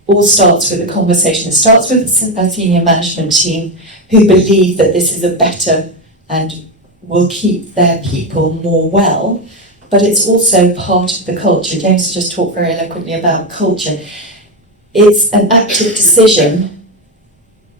all starts with a conversation. It starts with a senior management team who believe that this is a better and will keep their people more well, but it's also part of the culture. James has just talked very eloquently about culture. It's an active decision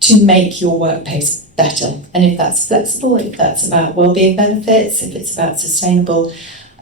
to make your workplace better. And if that's flexible, if that's about wellbeing benefits, if it's about sustainable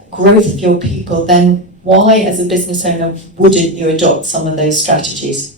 growth of your people, then why, as a business owner, wouldn't you adopt some of those strategies?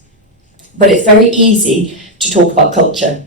But it's very easy to talk about culture.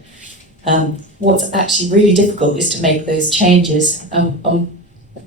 What's actually really difficult is to make those changes.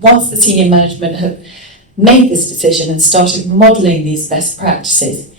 Once the senior management have made this decision and started modelling these best practices,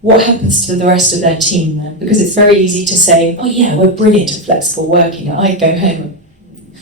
what happens to the rest of their team then? Because it's very easy to say, oh yeah, we're brilliant at flexible working. I go home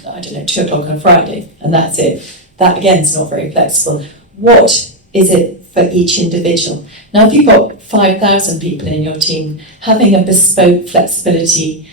at, 2:00 on a Friday, and that's it. That again is not very flexible. What is it for each individual? Now, if you've got 5,000 people in your team, having a bespoke flexibility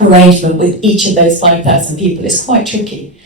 arrangement with each of those 5,000 people is quite tricky.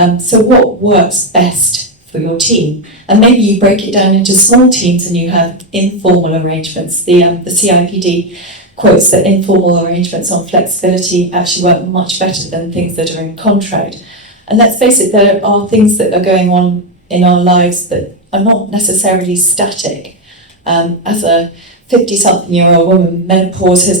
So what works best for your team? And maybe you break it down into small teams and you have informal arrangements. The CIPD quotes that informal arrangements on flexibility actually work much better than things that are in contract. And let's face it, there are things that are going on in our lives that are not necessarily static. As a 50-something-year-old woman, menopause has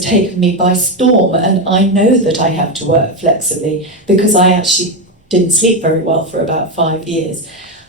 taken me by storm, and I know that I have to work flexibly because I actually didn't sleep very well for about 5 years.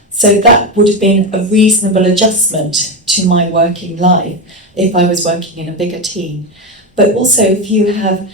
So that would have been a reasonable adjustment to my working life if I was working in a bigger team. But also if you have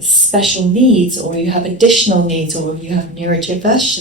special needs, or you have additional needs, or you have neurodiverse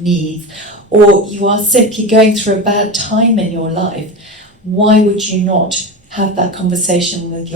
needs, or you are simply going through a bad time in your life, why would you not have that conversation with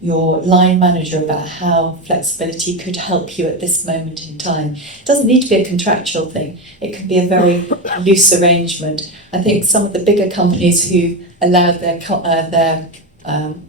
your line manager about how flexibility could help you at this moment in time? It doesn't need to be a contractual thing. It can be a very loose arrangement. I think some of the bigger companies who allowed their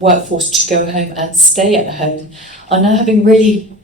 workforce to go home and stay at home are now having really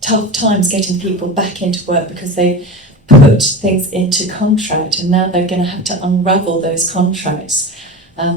tough times getting people back into work, because they put things into contract and now they're going to have to unravel those contracts,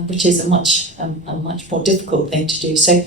which is a much more difficult thing to do. So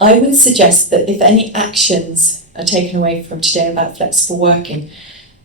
I would suggest that if any actions are taken away from today about flexible working,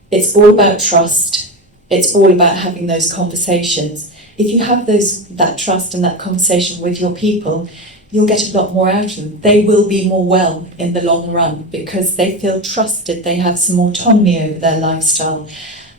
it's all about trust. It's all about having those conversations. If you have that trust and that conversation with your people, you'll get a lot more out of them. They will be more well in the long run because they feel trusted, they have some autonomy over their lifestyle,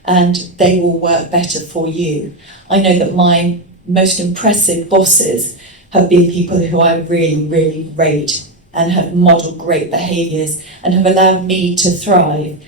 and they will work better for you. I know that my most impressive bosses have been people who I really, really rate and have modelled great behaviours and have allowed me to thrive.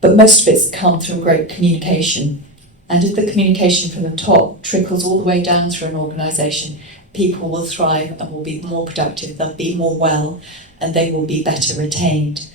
But most of it's come from great communication. And if the communication from the top trickles all the way down through an organisation, people will thrive and will be more productive, they'll be more well, and they will be better retained.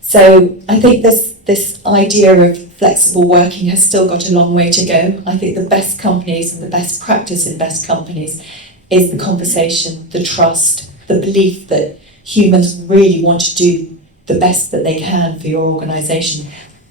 So I think this idea of flexible working has still got a long way to go. I think the best companies and the best practice in best companies is the conversation, the trust, the belief that humans really want to do the best that they can for your organisation.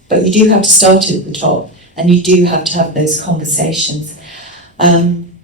But you do have to start at the top, and you do have to have those conversations. And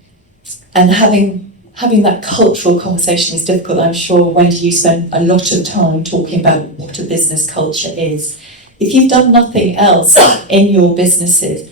having that cultural conversation is difficult. I'm sure, Wendy, you spend a lot of time talking about what a business culture is. If you've done nothing else in your businesses,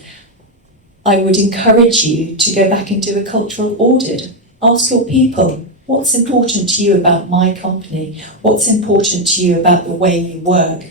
I would encourage you to go back and do a cultural audit. Ask your people, what's important to you about my company? What's important to you about the way you work?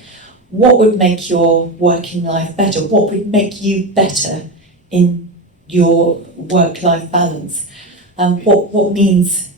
What would make your working life better? What would make you better in your work-life balance? What means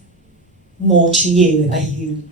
more to you? Are you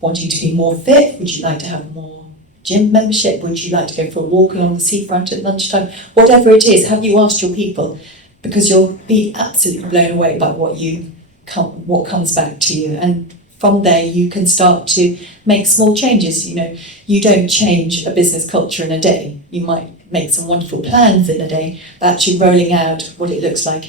wanting to be more fit? Would you like to have more gym membership? Would you like to go for a walk along the seafront at lunchtime? Whatever it is, have you asked your people? Because you'll be absolutely blown away by what comes back to you. And from there, you can start to make small changes. You don't change a business culture in a day. You might make some wonderful plans in a day, but actually rolling out what it looks like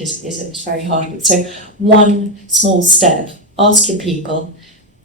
is very hard. So one small step, ask your people,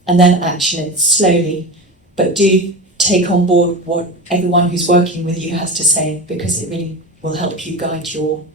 and then action it slowly. But do take on board what everyone who's working with you has to say, because it really will help you guide your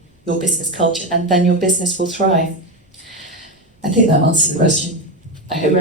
business culture, and then your business will thrive. I think that answers the question. I hope.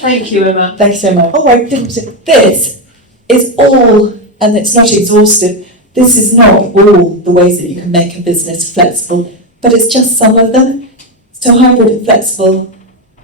Thank you, Emma. Thank you so much. Oh, I didn't say, this is all, and it's not exhaustive, this is not all the ways that you can make a business flexible, but it's just some of them. So hybrid and flexible,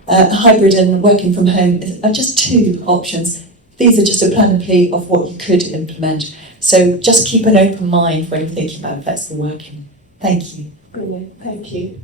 hybrid and working from home are just two options. These are just a panoply of what you could implement. So just keep an open mind when you're thinking about flexible working. Thank you. Brilliant, thank you.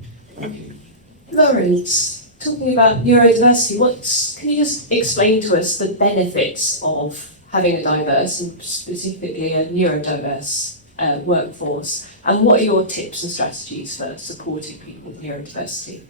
Lawrence, talking about neurodiversity, can you just explain to us the benefits of having a diverse and specifically a neurodiverse workforce, and what are your tips and strategies for supporting people with neurodiversity?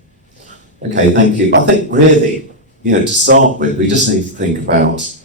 Okay, thank you. I think really, to start with, we just need to think about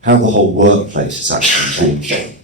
how the whole workplace is actually changing.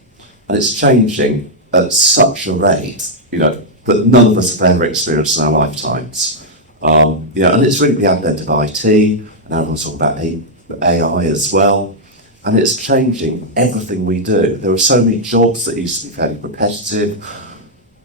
And it's changing at such a rate, that none of us have ever experienced in our lifetimes. And it's really the advent of IT, and everyone's talking about AI as well. And it's changing everything we do. There are so many jobs that used to be fairly repetitive,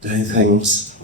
doing things.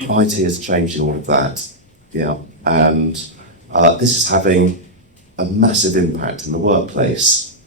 IT is changing all of that. And this is having a massive impact in the workplace,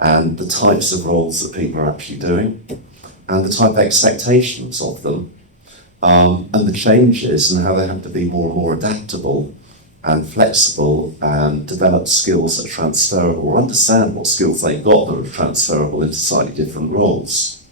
and the types of roles that people are actually doing, and the type of expectations of them, and the changes and how they have to be more and more adaptable and flexible and develop skills that are transferable, or understand what skills they've got that are transferable into slightly different roles.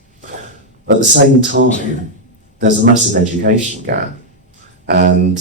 At the same time, there's a massive education gap. And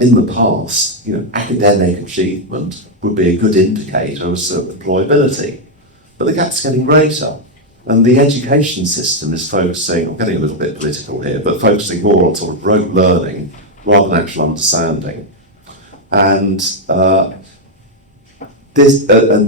in the past, academic achievement would be a good indicator of certain employability. But the gap's getting greater. And the education system is focusing, I'm getting a little bit political here, but focusing more on sort of rote learning rather than actual understanding. And and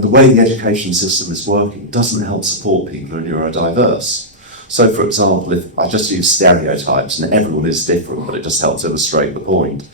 the way the education system is working doesn't help support people who are neurodiverse. So, for example, if I just use stereotypes, and everyone is different, but it just helps illustrate the point.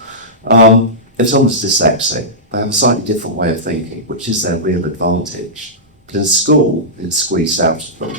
If someone's dyslexic, they have a slightly different way of thinking, which is their real advantage. But in school, it's squeezed out of them.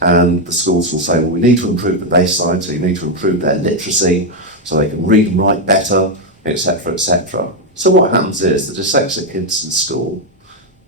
And the schools will say, well, we need to improve the baseline, so you need to improve their literacy, so they can read and write better, etc., etc. So what happens is the dyslexic kids in school,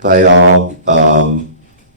they are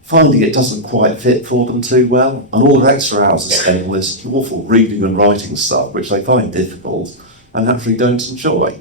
finding it doesn't quite fit for them too well, and all their extra hours are spent on this awful reading and writing stuff, which they find difficult and actually don't enjoy.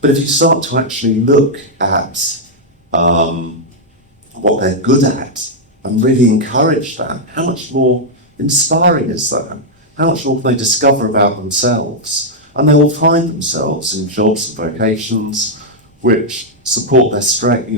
But if you start to actually look at what they're good at and really encourage that, how much more inspiring is that? How much more can they discover about themselves? And they will find themselves in jobs and vocations which support their strength,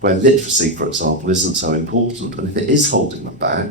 where literacy, for example, isn't so important. And if it is holding them back,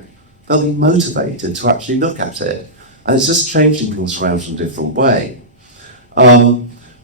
they'll be motivated to actually look at it. And it's just changing things around in a different way.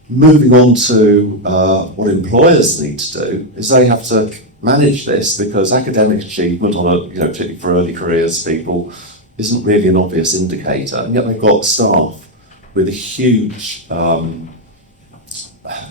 Moving on to what employers need to do is they have to manage this, because academic achievement particularly for early careers people, isn't really an obvious indicator. And yet they've got staff with a huge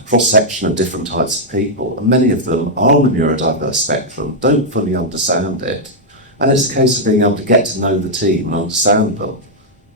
cross-section of different types of people, and many of them are on the neurodiverse spectrum, don't fully understand it. And it's a case of being able to get to know the team and understand them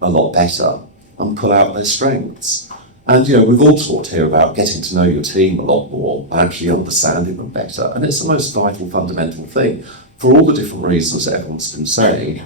a lot better and pull out their strengths. And we've all talked here about getting to know your team a lot more and actually understanding them better. And it's the most vital, fundamental thing for all the different reasons that everyone's been saying.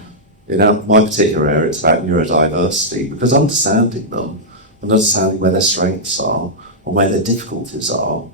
My particular area, it's about neurodiversity, because understanding them and understanding where their strengths are and where their difficulties are,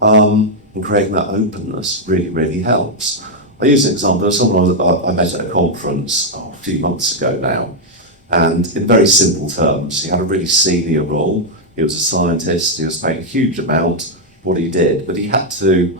and creating that openness really, really helps. I use an example of someone I met at a conference a few months ago now, and in very simple terms, he had a really senior role. He was a scientist, he was paying a huge amount what he did, but he had to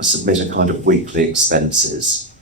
submit a kind of weekly expenses.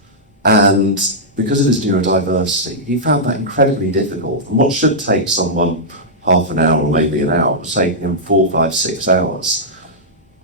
And because of his neurodiversity, he found that incredibly difficult. And what should take someone half an hour or maybe an hour was taking him 4, 5, 6 hours.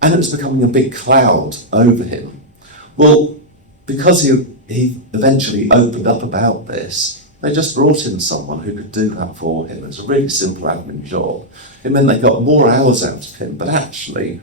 And it was becoming a big cloud over him. Well, because he eventually opened up about this, they just brought in someone who could do that for him. It was a really simple admin job. It meant they got more hours out of him, but actually,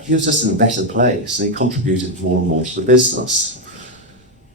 he was just in a better place and he contributed more and more to the business.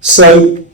So,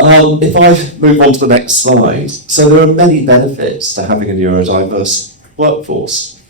if I move on to the next slide, so there are many benefits to having a neurodiverse workforce.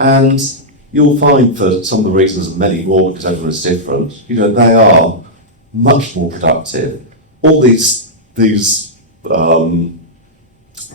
And you'll find, for some of the reasons and many more, because everyone is different, they are much more productive. All these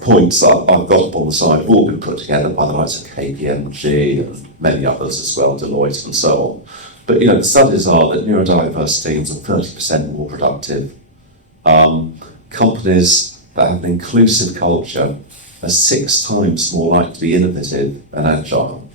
points I've got up on the side have all been put together by the likes of KPMG and many others as well, Deloitte and so on. But the studies are that neurodiverse teams are 30% more productive. Companies that have an inclusive culture are 6 times more likely to be innovative and agile.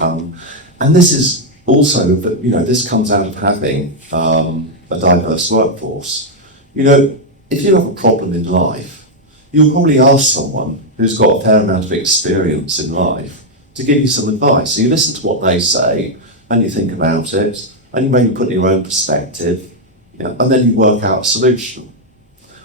And this is also that this comes out of having a diverse workforce. If you have a problem in life, you'll probably ask someone who's got a fair amount of experience in life to give you some advice. So you listen to what they say, and you think about it, and you maybe put in your own perspective, and then you work out a solution.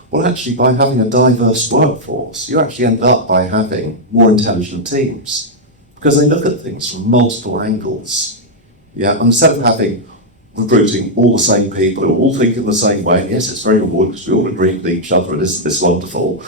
Well, actually, by having a diverse workforce, you actually end up by having more intelligent teams, because they look at things from multiple angles. And instead of recruiting all the same people who all think in the same way, yes, it's very rewarding because we all agree with each other and isn't this wonderful,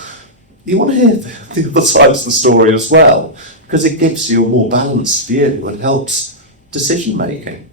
you want to hear the other sides of the story as well, because it gives you a more balanced view and helps decision making.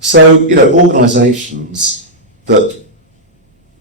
So, organisations that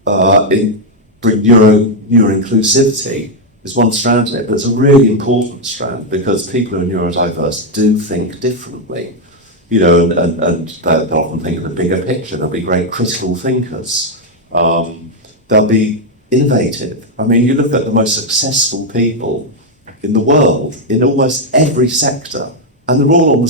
bring neuro-inclusivity is one strand in it, but it's a really important strand because people who are neurodiverse do think differently. You know, and they'll often think of the bigger picture. They'll be great critical thinkers. They'll be innovative. I mean, you look at the most successful people in the world, in almost every sector, and they're all on the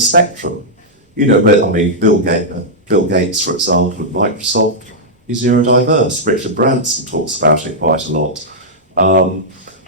spectrum. You know, but I mean, Bill Gates, for example, at Microsoft, he's neurodiverse. Richard Branson talks about it quite a lot.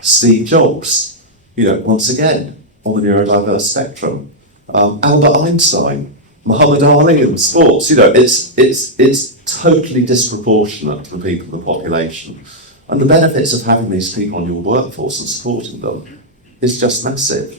Steve Jobs, you know, once again, on the neurodiverse spectrum. Albert Einstein, Muhammad Ali in sports, you know, it's totally disproportionate to the people of the population. And the benefits of having these people on your workforce and supporting them is just massive.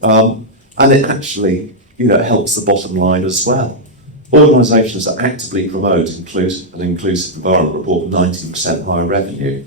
And it actually, you know, helps the bottom line as well. Organisations that actively promote an inclusive environment report 19% higher revenue.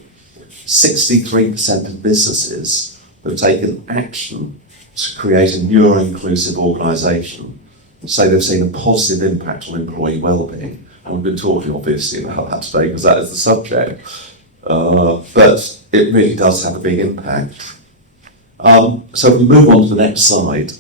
63% of businesses have taken action to create a neuro-inclusive organisation say they've seen a positive impact on employee wellbeing. And we've been talking obviously about that today because that is the subject. But it really does have a big impact. So if we move on to the next slide.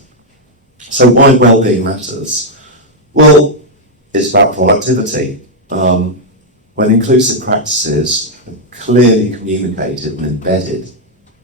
So why wellbeing matters? Well, it's about productivity. When inclusive practices are clearly communicated and embedded,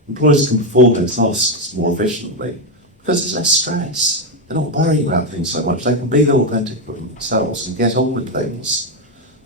employers can perform their tasks more efficiently because there's less stress. They're not worrying about things so much. They can be their authentic themselves and get on with things.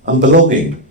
And belonging,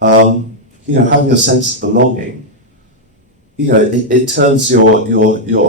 you know, having a sense of belonging, you know, it turns your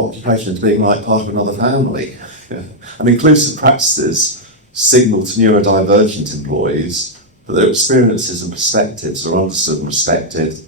occupation into being like part of another family. And inclusive practices signal to neurodivergent employees that their experiences and perspectives are understood and respected,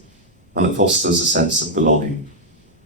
and it fosters a sense of belonging.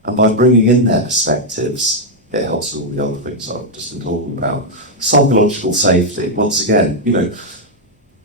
And by bringing in their perspectives, it helps with all the other things I've just been talking about. Psychological safety, once again, you know,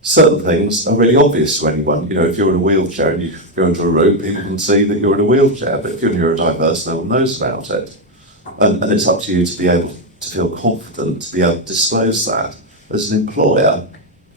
certain things are really obvious to anyone. You know, if you're in a wheelchair and you go into a room, people can see that you're in a wheelchair, but if you're neurodiverse, no one knows about it. And it's up to you to be able to feel confident, to be able to disclose that. As an employer,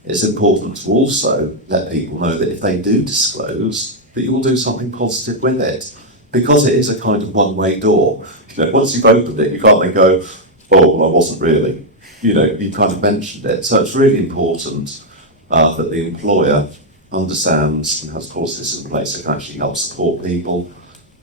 it's important to also let people know that if they do disclose, that you will do something positive with it. Because it is a kind of one-way door. You know, once you've opened it, you can't then go, oh, well, I wasn't really. You know, you kind of mentioned it. So it's really important that the employer understands and has policies in place that can actually help support people.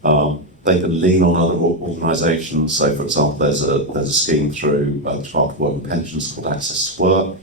They can lean on other organisations. So, for example, there's a scheme through the Department of Work and Pensions called Access to Work.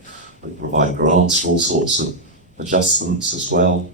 They provide grants for all sorts of adjustments as well.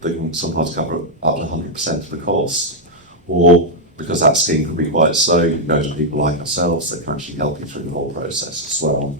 They can sometimes cover up to 100% of the cost. Or because that scheme can be quite slow, you can go to people like ourselves that can actually help you through the whole process as well.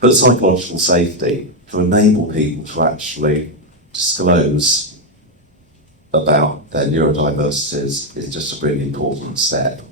But psychological safety, to enable people to actually disclose about their neurodiversities is just a really important step.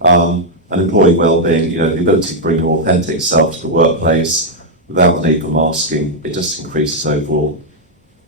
And employee wellbeing, you know, the ability to bring your authentic self to the workplace without the need for masking, it just increases overall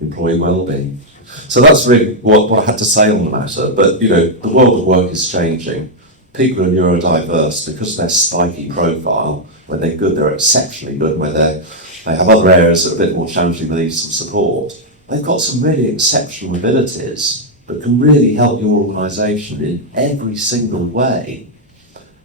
employee wellbeing. So that's really what I had to say on the matter. But, you know, the world of work is changing. People who are neurodiverse, because of their spiky profile, when they're good, they're exceptionally good. Where they have other areas that are a bit more challenging, they need some support. They've got some really exceptional abilities that can really help your organisation in every single way.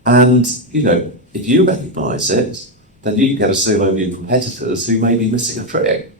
And, you know, if you recognise it, then you can get a seal over your competitors who may be missing a trick.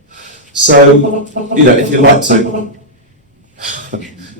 So, you know, if you'd like to...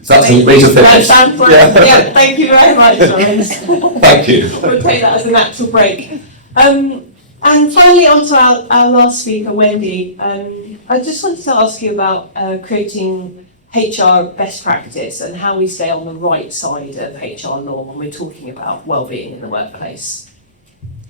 That's a way to finish. That sounds like, yeah, thank you very much, Lawrence. Thank you. We'll take that as a natural break. And finally, on to our last speaker, Wendy. I just wanted to ask you about creating HR best practice and how we stay on the right side of HR law when we're talking about wellbeing in the workplace.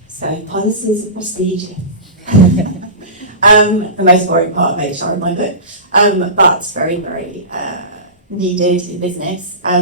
So policies and procedure. The most boring part of HR in my book, but very, very needed in business. I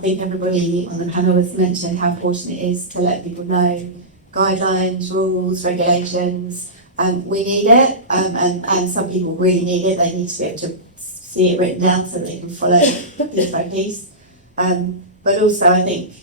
think everybody on the panel has mentioned how important it is to let people know guidelines, rules, regulations. We need it, and some people really need it. They need to be able to see it written down so they can follow piece by piece. But also, I think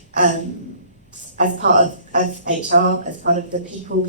as part of HR, as part of the people,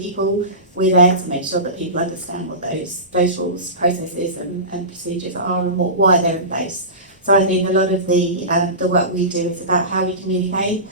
we're there to make sure that people understand what those rules, processes, and procedures are and why they're in place. So I think a lot of the work we do is about how we communicate.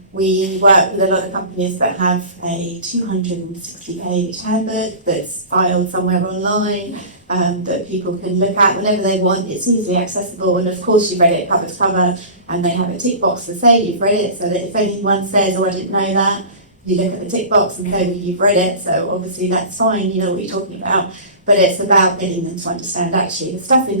We work with a lot of companies that have a 260-page handbook that's filed somewhere online, that people can look at whenever they want. It's easily accessible, and of course you've read it cover to cover, and they have a tick box to say you've read it, so that if anyone says, oh, I didn't know that, you look at the tick box and say, well, you've read it, so obviously that's fine, you know what you're talking about. But it's about getting them to understand actually the stuff in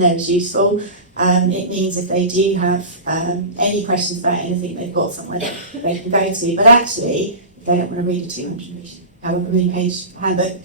there is useful. It means if they do have any questions about anything, they've got somewhere that they can go to. But actually, if they don't want to read a 200 however many page handbook,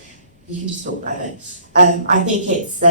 you can just talk about it. I think it's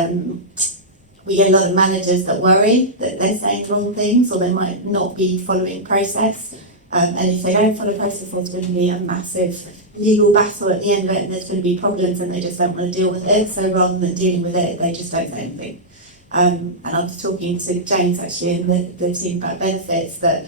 we get a lot of managers that worry that they're saying the wrong things, or they might not be following process. And if they don't follow process, there's going to be a massive legal battle at the end of it, and there's going to be problems, and they just don't want to deal with it. So rather than dealing with it, they just don't say anything. And I was talking to James actually and the team about benefits, that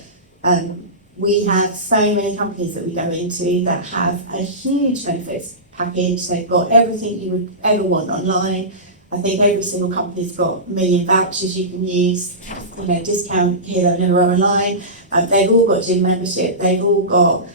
we have so many companies that we go into that have a huge benefits package. They've got everything you would ever want online. I think every single company's got a million vouchers you can use, you know, discount here, there, and everywhere online. They've all got gym membership. They've all got,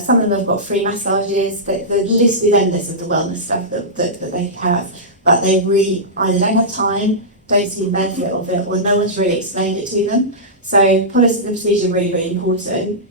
some of them have got free massages. The list is endless of the wellness stuff that they have. But they really either don't have time, don't see the benefit of it, or no one's really explained it to them. So policy and procedure are really, really important,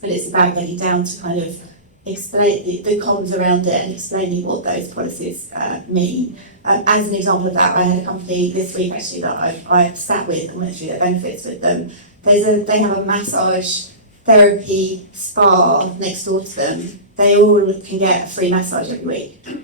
but it's about getting down to kind of explain the comms around it and explaining what those policies mean. As an example of that, I had a company this week actually that I've sat with and went through their benefits with them. They have a massage therapy spa next door to them. They all can get a free massage every week. 2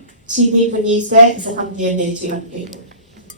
people have used it. It's a company of nearly 200 people.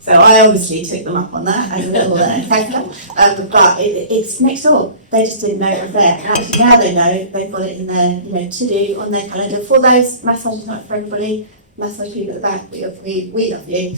So I obviously took them up on that as a little tester, but it's next door. They just didn't know it was there. And actually now they know, they've got it in their, you know, to do on their calendar. For those, massage is not for everybody. Massage people at the back, we love you.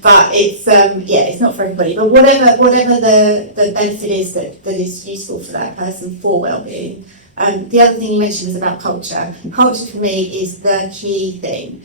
But it's it's not for everybody. But whatever the benefit is that is useful for that person for wellbeing. The other thing you mentioned was about culture. Culture for me is the key thing.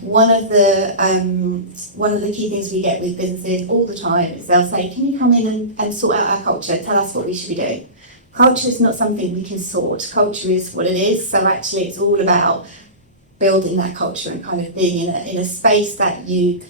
One of the key things we get with businesses all the time is they'll say, can you come in and sort out our culture, tell us what we should be doing. Culture is not something we can sort. Culture is what it is. So actually it's all about building that culture and kind of being in a space that you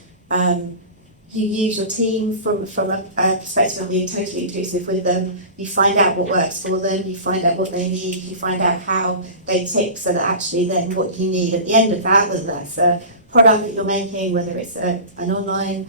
use your team from a perspective of being totally inclusive with them. You find out what works for them, you find out what they need, you find out how they tick, so that actually then what you need at the end of that, whether that's a product that you're making, whether it's an online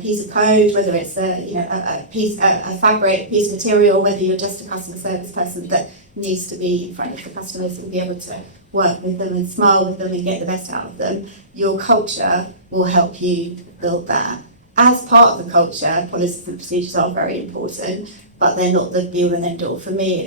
piece of code, whether it's a fabric, piece of material, whether you're just a customer service person that needs to be in front of the customers and be able to work with them and smile with them and get the best out of them, your culture will help you build that. As part of the culture, policies and procedures are very important, but they're not the be all and end all. For me,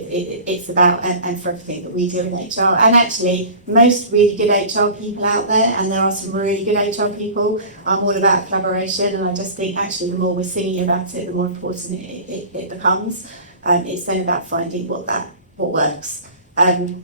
it's about, and for everything that we do in HR, and actually most really good HR people out there, and there are some really good HR people, I'm all about collaboration, and I just think actually the more we're singing about it, the more important it becomes. It's then about finding what works. I'm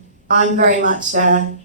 very much, I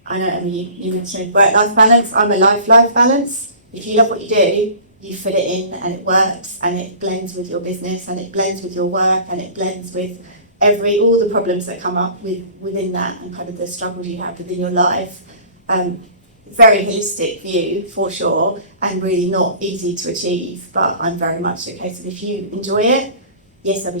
know you mentioned work-life balance, I'm a life-life balance. If you love what you do, you fit it in and it works and it blends with your business and it blends with your work and it blends with all the problems that come up within that and kind of the struggles you have within your life. Very holistic view for sure, and really not easy to achieve, but I'm very much a case of if you enjoy it, yes there'll be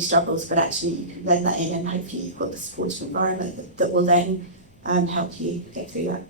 struggles, but actually you can blend that in and hopefully you've got the supportive environment that will then help you get through that.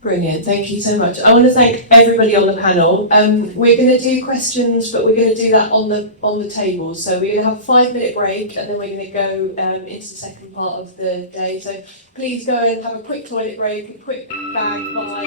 Brilliant, thank you so much. I want to thank everybody on the panel. We're going to do questions, but we're going to do that on the table. So we're going to have a 5-minute break, and then we're going to go into the second part of the day. So please go and have a quick toilet break, a quick bag buy,